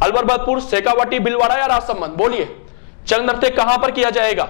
अलवर बलपुर शेखावाटी भीलवाड़ा या राज संबंध? बोलिए, चंग नृत्य कहां पर किया जाएगा?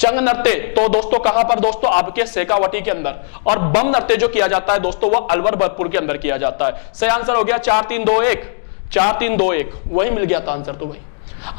चंग नृत्य तो दोस्तों कहां पर? दोस्तों आपके शेखावाटी के अंदर। और बम नृत्य जो किया जाता है दोस्तों वो अलवर बलपुर के अंदर किया जाता है। सही आंसर हो गया 4 3 2 1, 4 3 2 1, वही मिल गया था आंसर। तो भाई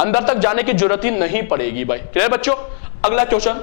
अंदर तक जाने की जरूरत ही नहीं पड़ेगी भाई। क्लियर बच्चों? अगला क्वेश्चन,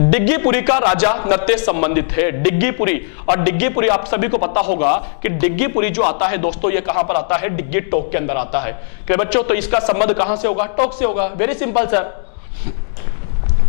डिग्गीपुरी का राजा नृत्य संबंधित है। डिग्गीपुरी, और डिग्गीपुरी आप सभी को पता होगा कि डिग्गीपुरी जो आता है दोस्तों ये कहां पर आता है? डिग्गी टोक के अंदर आता है। क्लियर बच्चों? तो इसका संबंध कहां से होगा? टोक से होगा। Very simple sir.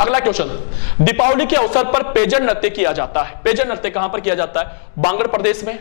अगला क्वेश्चन, दीपावली के अवसर पर पेजर नृत्य किया जाता है। पेजर नृत्य कहां पर किया जाता है? बांगड़ प्रदेश में,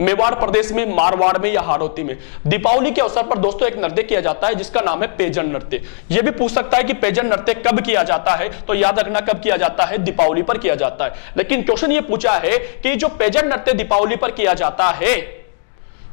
मेवाड़ प्रदेश में, मारवाड़ में या हाड़ौती में। दीपावली के अवसर पर दोस्तों एक नृत्य किया जाता है जिसका नाम है पेजर नृत्य। यह भी पूछ सकता है कि पेजर नृत्य कब किया जाता है, तो याद रखना कब किया जाता है? दीपावली पर किया जाता है। लेकिन क्वेश्चन ये पूछा है कि जो पेजर नृत्य दीपावली पर किया जाता है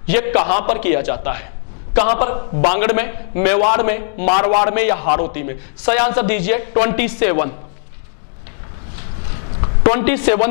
यह कहां पर किया जाता है? कहां पर? बांगड़ में, मेवाड़ में, मारवाड़ में या हाड़ौती में। सही आंसर दीजिए 27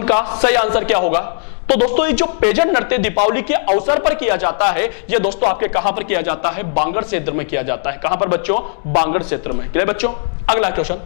का सही आंसर क्या होगा? तो दोस्तों ये जो पेजर नृत्य दीपावली के अवसर पर किया जाता है ये दोस्तों आपके कहां पर किया जाता है? बांगड़ क्षेत्र में किया जाता है। कहां पर बच्चों? बांगड़ क्षेत्र में। क्लियर बच्चों? अगला क्वेश्चन,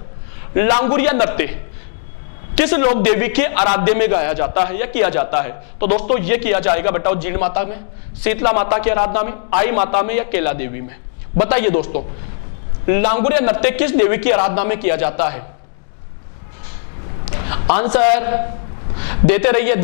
लांगुरिया नृत्य किस लोक देवी के आराध्य में गाया जाता है या किया जाता है? तो दोस्तों ये किया जाएगा बताओ, जीण माता में, शीतला माता की आराधना में, आई माता में या केला देवी में। बताइए दोस्तों, लांगुरिया नृत्य किस देवी की आराधना में किया जाता है? आंसर देते रहिए।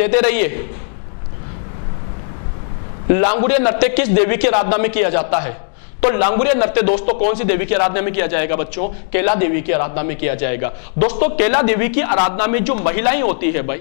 लांगुरिया नृत्य किस देवी की आराधना में किया जाता है? तो लांगुरिया नृत्य दोस्तों कौन सी देवी की आराधना में किया जाएगा बच्चों? केला देवी की आराधना में किया जाएगा। दोस्तों केला देवी की आराधना में जो महिलाएं होती है भाई,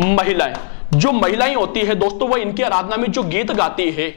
महिलाएं होती है दोस्तों, वह इनकी आराधना में जो गीत गाती है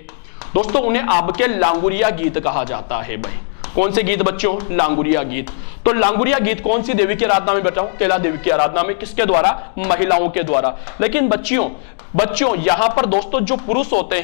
दोस्तों उन्हें आपके लांगुरिया गीत कहा जाता है भाई। कौन से गीत बच्चों? लांगुरिया गीत। तो लांगुरिया गीत कौन सी देवी की आराधना में बताओ? केला देवी की आराधना में। किसके द्वारा? महिलाओं के द्वारा। लेकिन बच्चों यहां पर दोस्तों जो पुरुष होते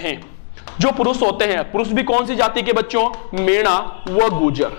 हैं, पुरुष भी कौन सी जाति के बच्चों? मीणा व गुजर।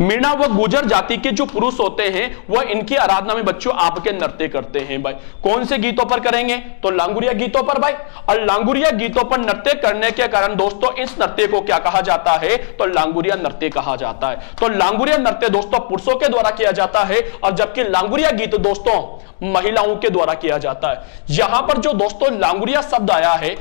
मीणा व गुजर जाति के जो पुरुष होते हैं वह इनकी आराधना में बच्चों आपके नृत्य करते हैं भाई। कौन से गीतों पर करेंगे? तो लांगुरिया गीतों पर भाई। और लांगुरिया गीतों पर नृत्य करने के कारण दोस्तों इस नृत्य को क्या कहा जाता है? तो लांगुरिया नृत्य कहा जाता है। तो लांगुरिया नृत्य दोस्तों पुरुषों के द्वारा किया जाता है और जबकि लांगुरिया गीत दोस्तों महिलाओं के द्वारा किया जाता है। यहां पर जो दोस्तों लांगुरिया शब्द आया है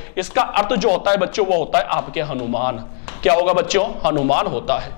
इसका अर्थ जो होता है बच्चों वो होता है आपके हनुमान। क्या होगा बच्चों? हनुमान होता है।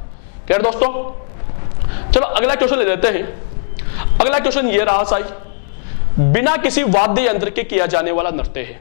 क्लियर दोस्तों? चलो अगला क्वेश्चन ले लेते हैं। अगला क्वेश्चन ये रहा साई, बिना किसी वाद्य यंत्र के किया जाने वाला नृत्य है।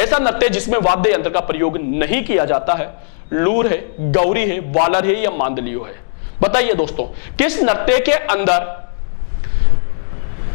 ऐसा नृत्य जिसमें वाद्य यंत्र का प्रयोग नहीं किया जाता है। लूर है, गौरी है, वालर है या मांदलियो है। बताइए दोस्तों किस नृत्य के अंदर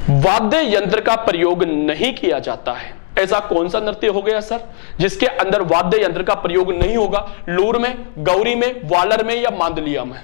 वाद्य यंत्र का प्रयोग नहीं किया जाता है? ऐसा कौन सा नृत्य हो गया सर जिसके अंदर वाद्य यंत्र का प्रयोग नहीं होगा? लूर में, गौरी में, वालर में या मांदलिया में।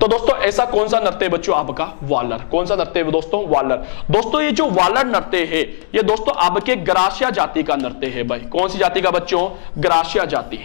तो दोस्तों ऐसा कौन सा नृत्य बच्चों? आपका वालर। कौन सा नृत्य है दोस्तों? वालर। दोस्तों ये जो वालर नृत्य है ये दोस्तों आपके ग्रासिया जाति का नृत्य है भाई। कौन सी जाति का बच्चों? ग्रासिया जाति।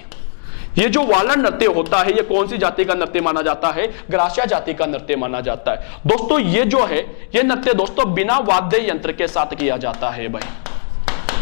ये जो वालर नृत्य होता है ये कौन सी जाति का नृत्य माना जाता है? ग्रासिया जाति का नृत्य माना जाता है। दोस्तों ये जो है ये नृत्य दोस्तों बिना वाद्य यंत्र के साथ किया जाता है भाई,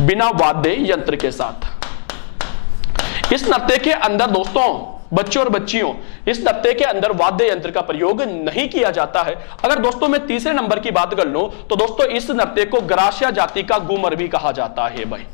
बिना वाद्य यंत्र के साथ। इस नृत्य के अंदर दोस्तों बच्चों और बच्चियों इस नृत्य के अंदर वाद्य यंत्र का प्रयोग नहीं किया जाता है। अगर दोस्तों मैं तीसरे नंबर की बात कर लूं तो दोस्तों इस नृत्य को ग्रासिया जाति का घूमर भी कहा जाता है भाई।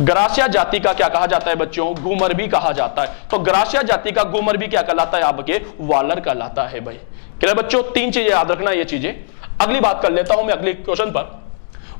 ग्रासिया जाति का क्या कहा जाता है बच्चों? घूमर भी कहा जाता है। तो ग्रासिया जाति का घूमर भी क्या कहलाता है? आपके वालर कहलाता है भाई। क्लियर बच्चों? 3 चीजें याद रखना ये चीजें। अगली बात कर लेता हूं मैं अगले क्वेश्चन पर।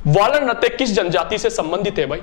वालर नृत्य किस जनजाति से संबंधित है भाई?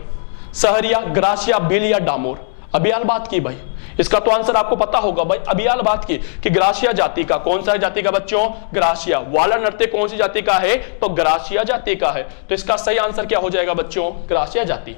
सहरिया, ग्रासिया, भील या डामोर? अभियाल बात की भाई, इसका तो आंसर आपको पता होगा भाई। अभियाल बात की कि ग्रासिया जाति का, कौन सा जाति का बच्चों? ग्रासिया। वालर नृत्य कौन सी जाति का है? तो ग्रासिया जाति का है। तो इसका सही आंसर क्या हो जाएगा बच्चों? ग्रासिया जाति।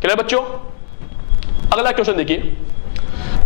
क्लियर बच्चों? अगला क्वेश्चन देखिए,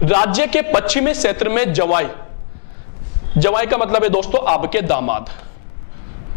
राज्य के पश्चिमी क्षेत्र में जवाई, जवाई का मतलब है दोस्तों आपके दामाद,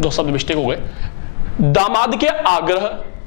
दो शब्द मिस्टेक हो गए, दामाद के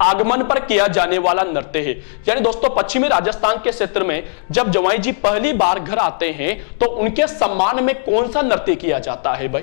आगमन पर किया जाने वाला नृत्य है। यानी दोस्तों पश्चिमी राजस्थान के क्षेत्र में जब जवाई जी पहली बार घर आते हैं तो उनके सम्मान में कौन सा नृत्य किया जाता है भाई?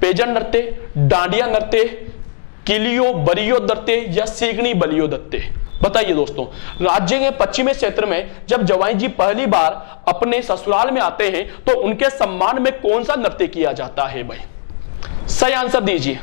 पेजन नृत्य, डांडिया नृत्य, किलियो बरियो नृत्य या सीगनी बलियो नृत्य? बताइए दोस्तों, राज्य के पश्चिमी क्षेत्र में जब जवाई जी पहली बार अपने ससुराल में आते हैं तो उनके सम्मान में कौन सा नृत्य किया जाता है भाई? सही आंसर दीजिए।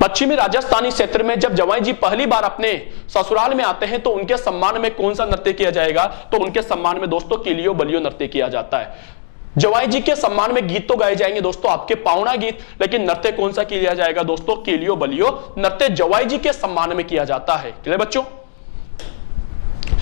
पश्चिमी राजस्थानी क्षेत्र में जब जवाई जी पहली बार अपने ससुराल में आते हैं तो उनके सम्मान में कौन सा नृत्य किया जाएगा? तो उनके सम्मान में दोस्तों किलियो बलियो नृत्य किया जाता है। जवाई जी के सम्मान में गीत तो गाए जाएंगे दोस्तों आपके पावना गीत, लेकिन नृत्य कौन सा किया जाएगा दोस्तों? किलियो बलियो नृत्य जवाई जी के सम्मान में किया जाता है। क्लियर बच्चों?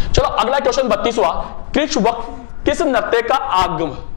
चलो अगला क्वेश्चन 32वां, किस नृत्य का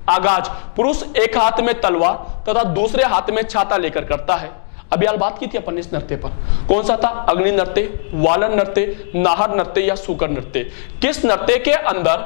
आगाज पुरुष एक हाथ में तलवार तथा दूसरे हाथ में छाता लेकर करता है? अभी यार बात की थी अपन इस नृत्य पर, कौन सा था? अग्नि नृत्य, वालन नृत्य, नाहर नृत्य या सूकर नृत्य? किस नृत्य के अंदर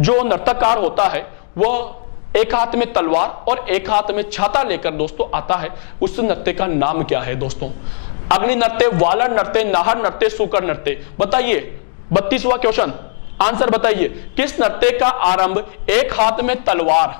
जो नर्तककार होता है वह एक हाथ में तलवार और एक हाथ में छाता लेकर दोस्तों आता है, उस नृत्य का नाम क्या है दोस्तों? अग्नि नृत्य, वालन नृत्य, नाहर नृत्य, सूकर नृत्य? बताइए। 32वां क्वेश्चन, आंसर बताइए। किस नृत्य का आरंभ एक हाथ में तलवार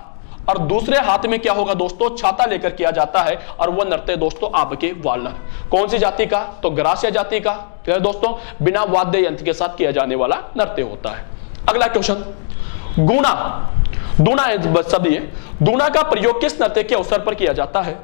और दूसरे हाथ में क्या होगा दोस्तों? छाता लेकर किया जाता है, और वह नृत्य दोस्तों आपके वालर। कौन सी जाति का? तो ग्रासिया जाति का। क्लियर दोस्तों? बिना वाद्य यंत्र के साथ किया जाने वाला नृत्य होता है। अगला क्वेश्चन, गुणा, दूना शब्द ये, दूना का प्रयोग किस नृत्य के अवसर पर किया जाता है?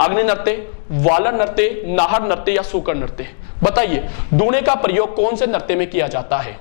अग्नि नृत्य, वालन नृत्य, नाहर नृत्य या सूकर नृत्य? बताइए, दूने का प्रयोग कौन से नृत्य में किया जाता है?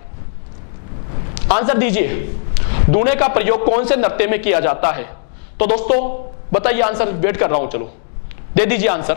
आंसर दीजिए। दूने का प्रयोग कौन से नृत्य में किया जाता है? तो दोस्तों बताइए आंसर, वेट कर रहा हूं, चलो दे दीजिए आंसर।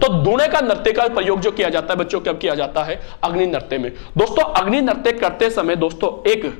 तो दूने का नृत्य का प्रयोग जो किया जाता है बच्चों, कब किया जाता है? अग्नि नृत्य में। दोस्तों अग्नि नृत्य करते समय दोस्तों एक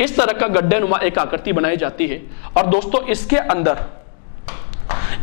इस तरह का गड्ढे नुमा एक आकृति बनाई जाती है, और दोस्तों इसके अंदर,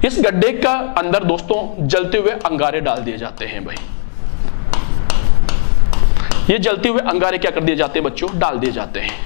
इस गड्ढे का अंदर दोस्तों जलते हुए अंगारे डाल दिए जाते हैं भाई। ये जलते हुए अंगारे क्या कर दिए जाते हैं बच्चों? डाल दिए जाते हैं।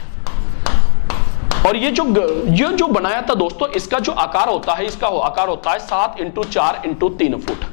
और ये जो बनाया था दोस्तों, इसका जो आकार होता है, इसका आकार होता है 7 × 4 × 3 फुट,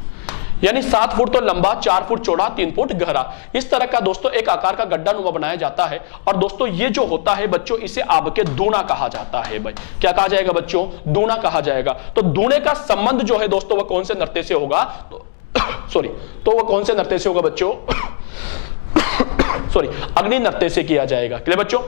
यानी 7 फुट तो लंबा, 4 फुट चौड़ा, 3 फुट गहरा। इस तरह का दोस्तों एक आकार का गड्ढा नुमा बनाया जाता है, और दोस्तों ये जो होता है बच्चों, इसे आपके दूना कहा जाता है भाई। क्या कहा जाएगा बच्चों? दूना कहा जाएगा। तो दूने का संबंध जो है दोस्तों वह कौन से नृत्य से होगा? तो सॉरी, तो वह कौन से नृत्य से होगा बच्चों? सॉरी, अग्नि नृत्य से किया जाएगा। क्लियर बच्चों?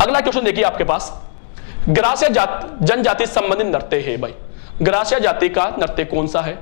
अगला क्वेश्चन देखिए आपके पास, ग्रासिया जनजाति संबंधित नृत्य है भाई। ग्रासिया जाति का नृत्य कौन सा है?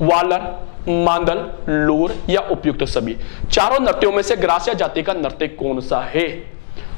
वालर, मांदल, लूर या उपयुक्त सभी? चारों नृत्यों में से ग्रासिया जाति का नृत्य कौन सा है?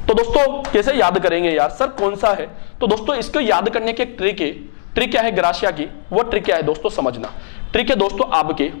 तो दोस्तों कैसे याद करेंगे यार सर, कौन सा है? तो दोस्तों इसको याद करने की ट्रिक क्या है ग्रासिया की? वो ट्रिक क्या है दोस्तों? समझना। ट्रिक है दोस्तों आपके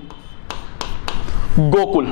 गोकुल,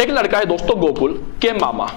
एक लड़का है दोस्तों गोकुल के मामा,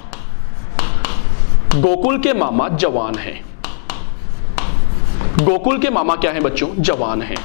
गोकुल के मामा जवान है। गोकुल के मामा क्या है बच्चों? जवान है।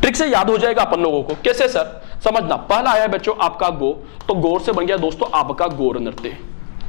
ट्रिक से याद हो जाएगा अपन लोगों को। कैसे सर? समझना। पहला आया बच्चों आपका गो, तो गौर से बन गया दोस्तों आपका गौर नृत्य।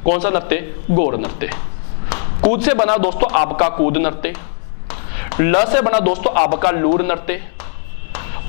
कौन सा नृत्य? गौर नृत्य। कूद से बना दोस्तों आपका कूद नृत्य। ल से बना दोस्तों आपका लूर नृत्य।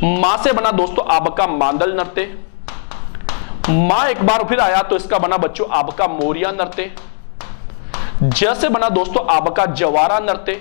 मां से बना दोस्तों आपका मांदल नृत्य। मां एक बार फिर आया तो इसका बना बच्चों आपका मोरिया नृत्य। ज से बना दोस्तों आपका जवारा नृत्य,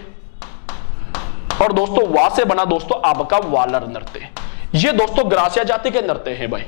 और दोस्तों वा से बना दोस्तों आपका वालर नृत्य। ये दोस्तों ग्रासिया जाति के नृत्य हैं भाई।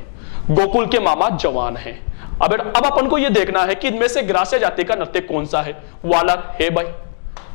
गोकुल के मामा जवान हैं। अब अपन को ये देखना है कि इनमें से ग्रासिया जाति का नृत्य कौन सा है? वालर है भाई,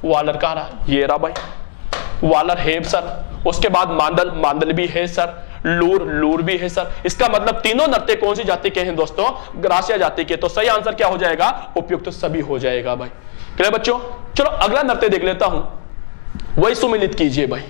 वालर कहां रहा? ये रहा भाई, वालर है सर। उसके बाद मांदल, मांदल भी है सर। लूर, लूर भी है सर। इसका मतलब तीनों नृत्य कौन सी जाति के हैं दोस्तों? ग्रासिया जाति के। तो सही आंसर क्या हो जाएगा? उपयुक्त सभी हो जाएगा भाई। क्लियर बच्चों? चलो अगला नृत्य देख लेता हूं, वही सुमिलित कीजिए भाई,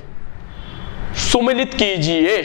सुमिलित कीजिए।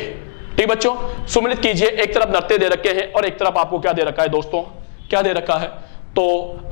ठीक बच्चों, सुमिलित कीजिए। एक तरफ नृत्य दे रखे हैं और एक तरफ आपको क्या दे रखा है दोस्तों? क्या दे रखा है? तो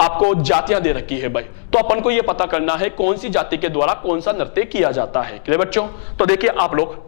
आपको जातियां दे रखी है भाई। तो अपन को यह पता करना है कौन सी जाति के द्वारा कौन सा नृत्य किया जाता है। क्लियर बच्चों? तो देखिए आप लोग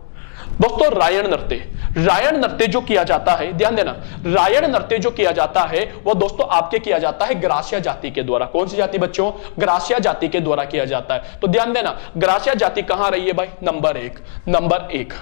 दोस्तों, रायण नृत्य, रायण नृत्य जो किया जाता है, ध्यान देना, रायण नृत्य जो किया जाता है वो दोस्तों आपके किया जाता है ग्रासिया जाति के द्वारा। कौन सी जाति बच्चों? ग्रासिया जाति के द्वारा किया जाता है। तो ध्यान देना, ग्रासिया जाति कहां रही है भाई? Number 1, number 1।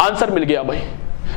आंसर मिल गया भाई।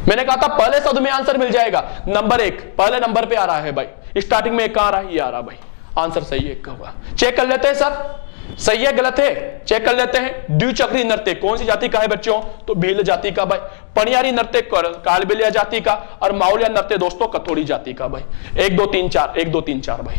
मैंने कहा था पहले शब्द में आंसर मिल जाएगा। नंबर 1 पहले नंबर पे आ रहा है भाई। स्टार्टिंग में एक कहां आ रहा है? ये आ रहा भाई। आंसर सही है, का होगा। चेक कर लेते हैं सर, सही है गलत है? चेक कर लेते हैं। द्विचक्री नृत्य कौन सी जाति का है बच्चों? तो भील जाति का भाई। पनियारी नृत्य कालबेलिया जाति का, और माउलिया नृत्य दोस्तों कथोड़ी जाति का भाई। 1 2 3 4, 1 2 3 4 भाई।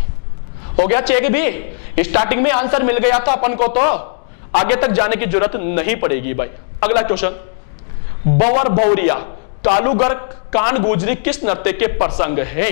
हो गया चेक भी। स्टार्टिंग में आंसर मिल गया था अपन को, तो आगे तक जाने की जरूरत नहीं पड़ेगी भाई। अगला क्वेश्चन, बवर भौरिया कालूगर कान गुजरी किस नृत्य के प्रसंग है?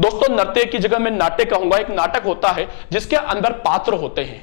दोस्तों नृत्य की जगह मैं नाट्य कहूंगा। एक नाटक होता है जिसके अंदर पात्र होते हैं,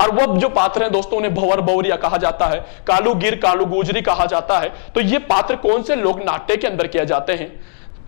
और वो जो पात्र हैं दोस्तों उन्हें भंवर भौरिया कहा जाता है, कालूगिर कालू गुजरी कहा जाता है। तो ये पात्र कौन से लोक नाट्य के अंदर किया जाते हैं?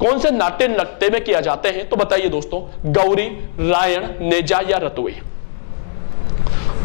कौन से नाट्य नृत्य में किया जाते हैं? तो बताइए दोस्तों, गौरी, रायण, नेजा या रतुई?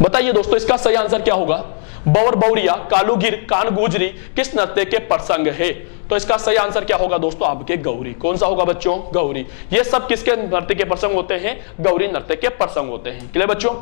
बताइए दोस्तों इसका सही आंसर क्या होगा? बवर भौरिया कालूगिर कान गुजरी किस नृत्य के प्रसंग है? तो इसका सही आंसर क्या होगा दोस्तों? आपके गौरी। कौन सा होगा बच्चों? गौरी। ये सब किसके नृत्य के प्रसंग होते हैं? गौरी नृत्य के प्रसंग होते हैं। क्लियर बच्चों?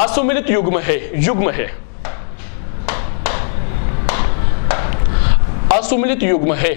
असुमिलित युग्म है, युग्म है, असुमिलित युग्म है।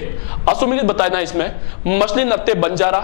असुमिलित बताना इसमें, मछली नृत्य बंजारा,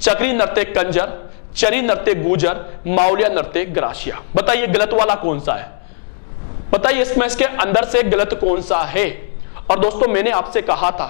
चक्री नृत्य कंजर, चरी नृत्य गुजर, माउलिया नृत्य ग्रासिया। बताइए गलत वाला कौन सा है? बताइए इसमें इसके अंदर से गलत कौन सा है? और दोस्तों मैंने आपसे कहा था,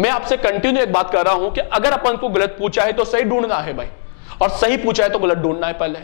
मैं आपसे कंटिन्यू एक बात कर रहा हूं कि अगर अपन को गलत पूछा है तो सही ढूंढना है भाई, और सही पूछा है तो गलत ढूंढना है पहले।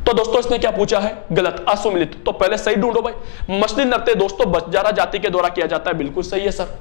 तो दोस्तों इसने क्या पूछा है? गलत, असुमिलित। तो पहले सही ढूंढो भाई। मछली नृत्य दोस्तों बंजारा जाति के द्वारा किया जाता है, बिल्कुल सही है सर।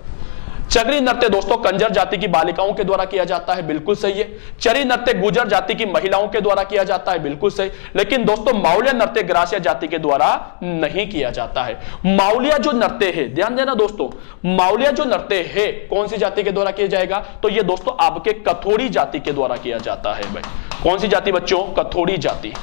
चक्री नृत्य दोस्तों कंजर जाति की बालिकाओं के द्वारा किया जाता है, बिल्कुल सही है। चरी नृत्य गुजर जाति की महिलाओं के द्वारा किया जाता है, बिल्कुल सही। लेकिन दोस्तों माउलिया नृत्य ग्रासिया जाति के द्वारा नहीं किया जाता है। माउलिया जो नृत्य है, ध्यान देना दोस्तों, माउलिया जो नृत्य है कौन सी जाति के द्वारा किया जाएगा? तो ये दोस्तों आपके कथोड़ी जाति के द्वारा किया जाता है भाई। कौन सी जाति बच्चों? कथोड़ी जाति।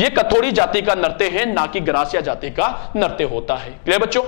ये कथोड़ी जाति का नृत्य है, ना कि ग्रासिया जाति का नृत्य होता है। क्लियर बच्चों?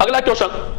अगला क्वेश्चन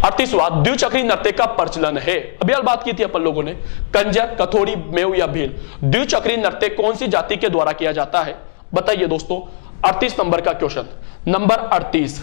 38वां, द्विचक्री नृत्य का प्रचलन है। अभी बात की थी अपन लोगों ने, कंजर, कथोड़ी, मेव या भील। द्विचक्री नृत्य कौन सी जाति के द्वारा किया जाता है? बताइए दोस्तों। 38 नंबर का क्वेश्चन, नंबर 38,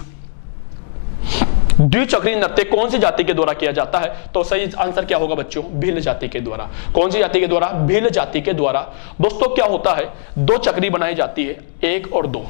द्विचक्री नृत्य कौन सी जाति के द्वारा किया जाता है? तो सही आंसर क्या होगा बच्चों? भील जाति के द्वारा। कौन सी जाति के द्वारा? भील जाति के द्वारा। दोस्तों क्या होता है, 2 चक्री बनाई जाती है, 1 और 2।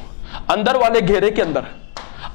अंदर वाले घेरे के अंदर,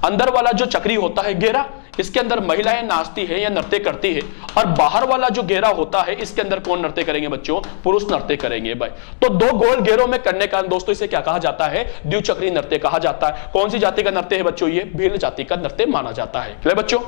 अंदर वाला जो चक्री होता है घेरा, इसके अंदर महिलाएं नाचती है या नृत्य करती है, और बाहर वाला जो घेरा होता है इसके अंदर कौन नृत्य करेंगे बच्चों? पुरुष नृत्य करेंगे भाई। तो 2 गोल घेरों में करने का दोस्तों इसे क्या कहा जाता है? द्विचक्री नृत्य कहा जाता है। कौन सी जाति का नृत्य है बच्चों? ये भील जाति का नृत्य माना जाता है। क्लियर बच्चों?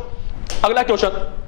अगला क्वेश्चन,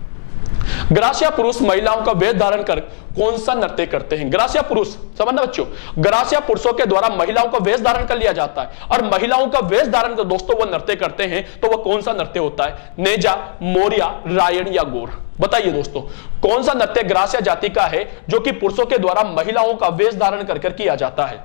ग्रासिया पुरुष महिलाओं का वेश धारण कर कौन सा नृत्य करते हैं? ग्रासिया पुरुष, समझना बच्चों, ग्रासिया पुरुषों के द्वारा महिलाओं का वेश धारण कर लिया जाता है, और महिलाओं का वेश धारण कर दोस्तों वो नृत्य करते हैं। तो वो कौन सा नृत्य होता है? नेजा, मोरिया, रायण या गौर? बताइए दोस्तों कौन सा नृत्य ग्रासिया जाति का है जो कि पुरुषों के द्वारा महिलाओं का वेश धारण कर किया जाता है?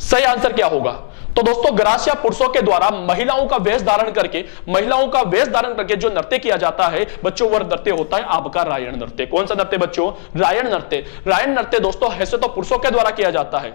सही आंसर क्या होगा? तो दोस्तों ग्रासिया पुरुषों के द्वारा महिलाओं का वेश धारण करके, महिलाओं का वेश धारण करके जो नृत्य किया जाता है बच्चों, वह नृत्य होता है आपका रायण नृत्य। कौन सा नृत्य बच्चों? रायण नृत्य। रायण नृत्य दोस्तों ऐसे तो पुरुषों के द्वारा किया जाता है,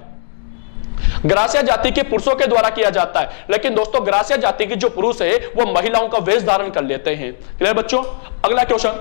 ग्रासिया जाति के पुरुषों के द्वारा किया जाता है, लेकिन दोस्तों ग्रासिया जाति के जो पुरुष है वो महिलाओं का वेश धारण कर लेते हैं। क्लियर बच्चों? अगला क्वेश्चन,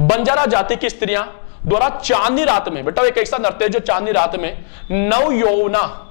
बंजारा जाति की स्त्रियां द्वारा चांदनी रात में, बेटा एक ऐसा नृत्य जो चांदनी रात में नव यौवना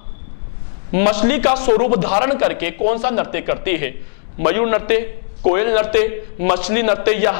मछली का स्वरूप धारण करके कौन सा नृत्य करती है? मयूर नृत्य, कोयल नृत्य, मछली नृत्य या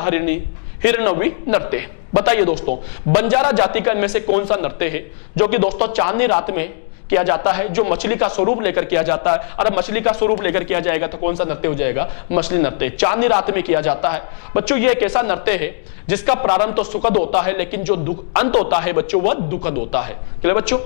हिरणवी नृत्य? बताइए दोस्तों बंजारा जाति का इनमें से कौन सा नृत्य है जो कि दोस्तों चांदनी रात में किया जाता है, जो मछली का स्वरूप लेकर किया जाता है। अरे मछली का स्वरूप लेकर किया जाएगा तो कौन सा नृत्य हो जाएगा? मछली नृत्य। चांदनी रात में किया जाता है बच्चों। ये एक ऐसा नृत्य है जिसका प्रारंभ तो सुखद होता है, लेकिन जो अंत होता है बच्चों वह दुखद होता है। क्लियर बच्चों?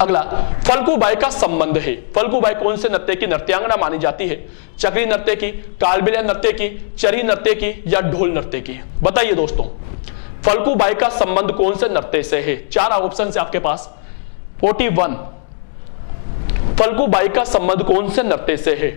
अगला, फल्गुबाई का संबंध है। फल्गुबाई कौन से नृत्य की नृत्यांगना मानी जाती है? चक्री नृत्य की, कालबेलिया नृत्य की, चरी नृत्य की या ढोल नृत्य की? बताइए दोस्तों, फल्गुबाई का संबंध कौन से नृत्य से है? चार ऑप्शन है आपके पास। 41, फल्गुबाई का संबंध कौन से नृत्य से है?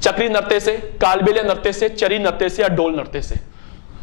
चक्री नृत्य से, कालबेलिया नृत्य से, चरी नृत्य से या ढोल नृत्य से?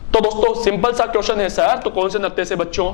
तो दोस्तों सिंपल सा क्वेश्चन है सर, तो कौन से नृत्य से बच्चों?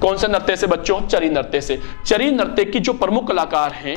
कौन से नृत्य से बच्चों? चरी नृत्य से। चरी नृत्य की जो प्रमुख कलाकार हैं,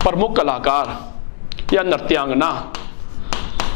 प्रमुख कलाकार या नृत्यांगना,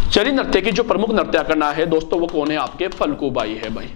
चरी नृत्य की जो प्रमुख नृत्यांगना है दोस्तों वो कौन है? आपके फल्गुबाई है भाई,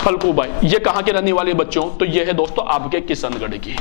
फल्गुबाई। ये कहां के रहने वाले बच्चों? तो ये है दोस्तों आपके किशनगढ़ की।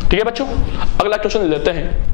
ठीक है बच्चों, अगला क्वेश्चन लेते हैं।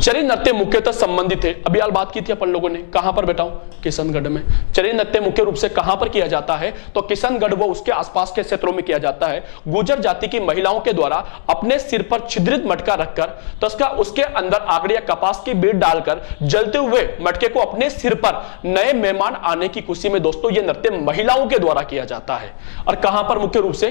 चरी नृत्य मुख्यतः संबंधित है, अभी हाल बात की थी अपन लोगों ने, कहां पर बेटा? किशनगढ़ में। चरी नृत्य मुख्य रूप से कहां पर किया जाता है? तो किशनगढ़ व उसके आसपास के क्षेत्रों में किया जाता है। गुर्जर जाति की महिलाओं के द्वारा अपने सिर पर छिद्रित मटका रखकर तथा उसके अंदर आगड़ी या कपास की बीट डालकर जलते हुए मटके को अपने सिर पर नए मेहमान आने की खुशी में दोस्तों ये नृत्य महिलाओं के द्वारा किया जाता है। और कहां पर मुख्य रूप से?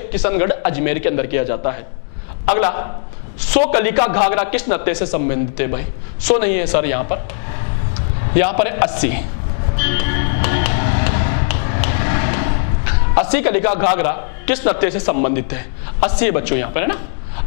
किशनगढ़ अजमेर के अंदर किया जाता है। अगला, सो कलिका घाघरा किस नृत्य से संबंधित है भाई? सो नहीं है सर, यहां पर है 80। 80 कलिका घाघरा किस नृत्य से संबंधित है? 80 है बच्चों, यहां पर है ना।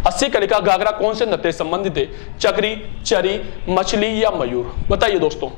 80 कलिका घाघरा कौन से नृत्य से संबंधित है? चक्री, चरी, मछली या मयूर? बताइए दोस्तों,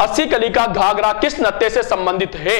80 कलिका घाघरा किस नृत्य से संबंधित है?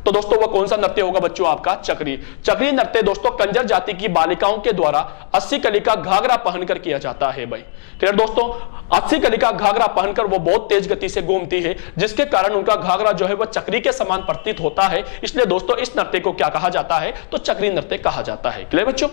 तो दोस्तों वह कौन सा नृत्य होगा बच्चों? आपका चक्री। चक्री नृत्य दोस्तों कंजर जाति की बालिकाओं के द्वारा 80 कलिका घाघरा पहनकर किया जाता है भाई। क्लियर दोस्तों? 80 कलिका घाघरा पहनकर वो बहुत तेज गति से घूमती है, जिसके कारण उनका घाघरा जो है वह चक्री के समान प्रतीत होता है। इसलिए दोस्तों इस नृत्य को क्या कहा जाता है? तो चक्री नृत्य कहा जाता है। क्लियर बच्चों?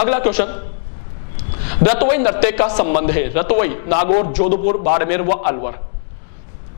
अगला क्वेश्चन, रतवई नृत्य का संबंध है। रतवई नागौर, जोधपुर, बाड़मेर व अलवर।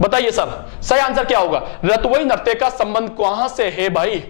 बताइए सर, सही आंसर क्या होगा? रतवई नृत्य का संबंध कहां से है भाई?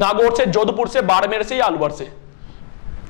नागौर से, जोधपुर से, बाड़मेर से या अलवर से?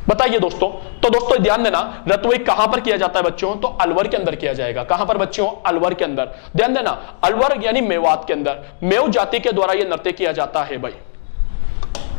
बताइए दोस्तों। तो दोस्तों ध्यान देना, रतवई कहां पर किया जाता है बच्चों? तो अलवर के अंदर किया जाएगा। कहां पर बच्चों? अलवर के अंदर। ध्यान देना, अलवर यानी मेवात के अंदर मेव जाति के द्वारा यह नृत्य किया जाता है भाई।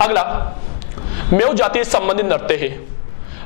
अगला, मेव जाति से संबंधित नृत्य है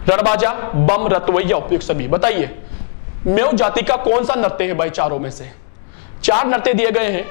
रणबाजा, बम, रतवई या उपयुक्त सभी? बताइए, मेव जाति का कौन सा नृत्य है भाई? चारों में से चार नृत्य दिए गए हैं,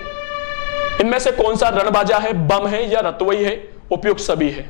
इनमें से कौन सा रणबाजा है, बम है या रतवई है, उपयुक्त सभी है?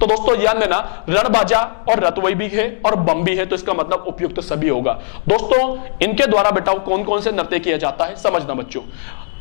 तो दोस्तों ध्यान देना, रणबाजा और रतवई भी है और बम भी है, तो इसका मतलब उपयुक्त सभी होगा। दोस्तों इनके द्वारा बेटा कौन कौन से नृत्य किया जाता है समझना बच्चों।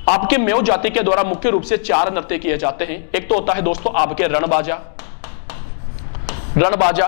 आपके मेव जाति के द्वारा मुख्य रूप से चार नृत्य किए जाते हैं। एक तो होता है दोस्तों आपके रणबाजा,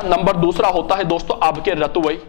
नंबर दूसरा होता है दोस्तों आपके रतवई,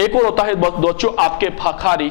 एक और होता है दोस्तों आपके फाखारी,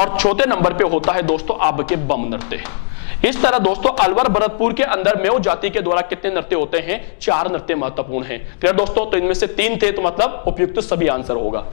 और चौथे नंबर पे होता है दोस्तों आपके बम नृत्य। इस तरह दोस्तों अलवर भरतपुर के अंदर मेव जाति के द्वारा कितने नृत्य होते हैं? चार नृत्य महत्वपूर्ण हैं। क्लियर दोस्तों? तो इनमें से तीन थे, तो मतलब उपयुक्त सभी आंसर होगा।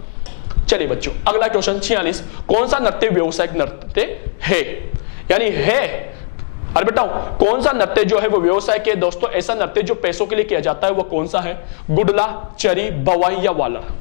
चलिए बच्चों अगला क्वेश्चन 46, कौन सा नृत्य व्यावसायिक नृत्य है? यानी है, अरे बेटा कौन सा नृत्य जो है वो व्यवसाय के दोस्तों ऐसा नृत्य जो पैसों के लिए किया जाता है वो कौन सा है? गुडला, चरी, बवाई या वालर?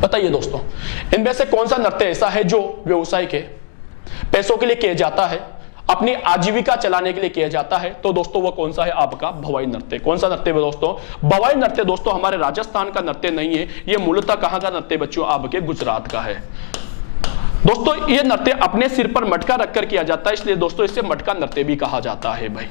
बताइए दोस्तों, इनमें से कौन सा नृत्य ऐसा है जो व्यवसाय के पैसों के लिए किया जाता है, अपनी आजीविका चलाने के लिए किया जाता है? तो दोस्तों वो कौन सा है? आपका भवाई नृत्य। कौन सा नृत्य है दोस्तों? भवाई नृत्य दोस्तों हमारे राजस्थान का नृत्य नहीं है, ये मूलतः कहां का नृत्य बच्चों? आपके गुजरात का है। दोस्तों ये नृत्य अपने सिर पर मटका रखकर किया जाता है, इसलिए दोस्तों इसे मटका नृत्य भी कहा जाता है भाई।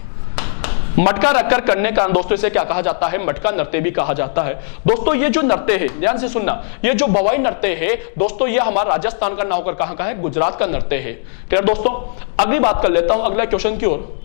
मटका रखकर करने का दोस्तों इसे क्या कहा जाता है? मटका नृत्य भी कहा जाता है। दोस्तों ये जो नृत्य है, ध्यान से सुनना, ये जो भवाई नृत्य है दोस्तों ये हमारा राजस्थान का ना होकर कहां का है? गुजरात का नृत्य है। क्लियर दोस्तों? अगली बात कर लेता हूं अगला क्वेश्चन की ओर।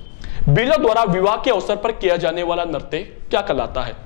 बिलों द्वारा विवाह के अवसर पर किया जाने वाला नृत्य क्या कहलाता है?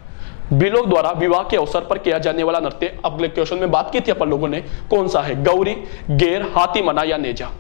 बिलों द्वारा विवाह के अवसर पर किया जाने वाला नृत्य अगले क्वेश्चन में बात की थी अपन लोगों ने, कौन सा है? गौरी, गेर, हाथी मना या नेजा?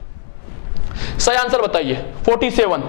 सही आंसर बताइए। 47,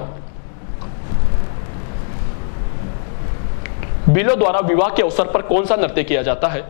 बिलों द्वारा विवाह के अवसर पर कौन सा नृत्य किया जाता है?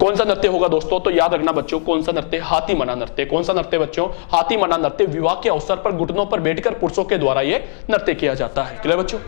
कौन सा नृत्य होगा दोस्तों? तो याद रखना बच्चों, कौन सा नृत्य? हाथी मना नृत्य। कौन सा नृत्य बच्चों? हाथी मना नृत्य। विवाह के अवसर पर घुटनों पर बैठकर पुरुषों के द्वारा यह नृत्य किया जाता है। क्लियर बच्चों?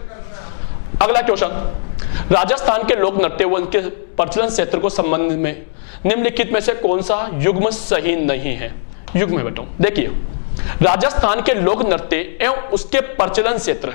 अगला क्वेश्चन, राजस्थान के लोक नृत्य व उनके प्रचलन क्षेत्र को संबंध में निम्नलिखित में से कौन सा युग्म सही नहीं है? युग्म है बेटों। देखिए, राजस्थान के लोक नृत्य एवं उसके प्रचलन क्षेत्र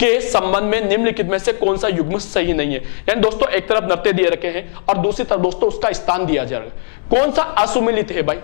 के संबंध में निम्नलिखित में से कौन सा युग्म सही नहीं है? यानी दोस्तों एक तरफ नृत्य दिए रखे हैं और दूसरी तरफ दोस्तों उसका स्थान दिया जा रहा है। कौन सा असुमिलित है भाई?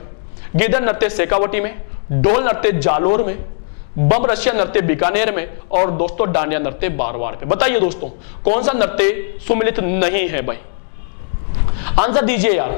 गिदड़ नृत्य शेखावटी में, ढोल नृत्य जालोर में, बम रसिया नृत्य बीकानेर में और दोस्तों डांडिया नृत्य बारवाड़ पे। बताइए दोस्तों कौन सा नृत्य सुमिलित नहीं है भाई? आंसर दीजिए यार।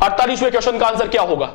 48वें क्वेश्चन का आंसर क्या होगा?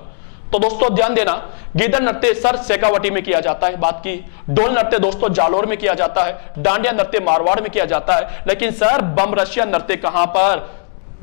तो दोस्तों ध्यान देना, गिदड़ नृत्य सर शेखावटी में किया जाता है, बात की। ढोल नृत्य दोस्तों जालोर में किया जाता है, डांडिया नृत्य मारवाड़ में किया जाता है, लेकिन सर बम रसिया नृत्य कहां पर?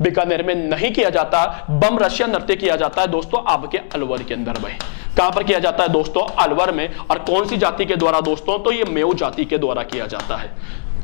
बीकानेर में नहीं किया जाता। बम रसिया नृत्य किया जाता है दोस्तों आपके अलवर के अंदर भाई। कहां पर किया जाता है दोस्तों? अलवर में। और कौन सी जाति के द्वारा दोस्तों? तो ये मेव जाति के द्वारा किया जाता है।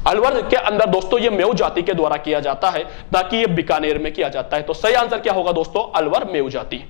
अलवर के अंदर दोस्तों ये मेव जाति के द्वारा किया जाता है, ना कि ये बीकानेर में किया जाता है। तो सही आंसर क्या होगा दोस्तों? अलवर मेव जाति।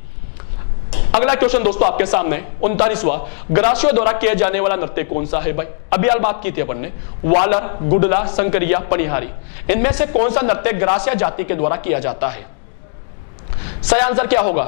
अगला क्वेश्चन दोस्तों आपके सामने 39वां, ग्रासियों द्वारा किया जाने वाला नृत्य कौन सा है भाई? अभी यार बात की थी अपन ने, वालर, गुडला, संकरिया, पनिहारी। इनमें से कौन सा नृत्य ग्रासिया जाति के द्वारा किया जाता है? सही आंसर क्या होगा?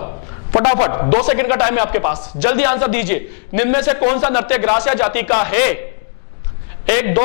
फटाफट 2 सेकंड का टाइम है आपके पास, जल्दी आंसर दीजिए। इनमें से कौन सा नृत्य ग्रासिया जाति का है? 1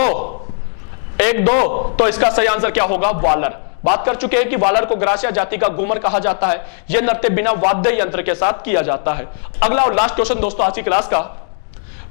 2 तो इसका सही आंसर क्या होगा? वालर। बात कर चुके हैं कि वालर को ग्रासिया जाति का घूमर कहा जाता है। यह नृत्य बिना वाद्य यंत्र के साथ किया जाता है। अगला और लास्ट क्वेश्चन दोस्तों आज की क्लास का,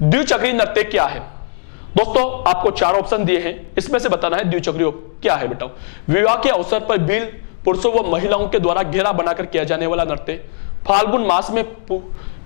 द्विचक्री नृत्य क्या है? दोस्तों आपको 4 ऑप्शन दिए हैं, इसमें से बताना है द्विचक्री क्या है बेटा। विवाह के अवसर पर बील पुरुषों व महिलाओं के द्वारा घेरा बनाकर किया जाने वाला नृत्य, फाल्गुन मास में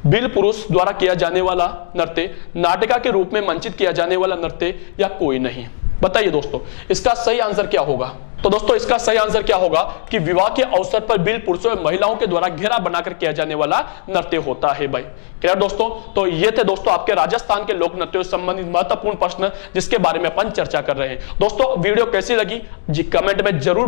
बील पुरुष द्वारा किया जाने वाला नृत्य, नाटिका के रूप में मंचित किया जाने वाला नृत्य या कोई नहीं? बताइए दोस्तों इसका सही आंसर क्या होगा? तो दोस्तों इसका सही आंसर क्या होगा कि विवाह के अवसर पर बील पुरुषों एवं महिलाओं के द्वारा घेरा बनाकर किया जाने वाला नृत्य होता है भाई। क्लियर दोस्तों? तो ये थे दोस्तों आपके राजस्थान के लोक नृत्यों से संबंधित महत्वपूर्ण प्रश्न जिसके बारे में अपन चर्चा कर रहे हैं। दोस्तों वीडियो कैसी लगी जी कमेंट में जरूर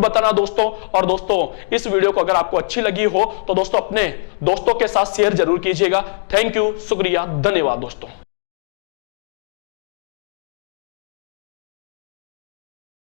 बताना दोस्तों। और दोस्तों इस वीडियो को अगर आपको अच्छी लगी हो तो दोस्तों अपने दोस्तों के साथ शेयर जरूर कीजिएगा। थैंक यू, शुक्रिया, धन्यवाद दोस्तों।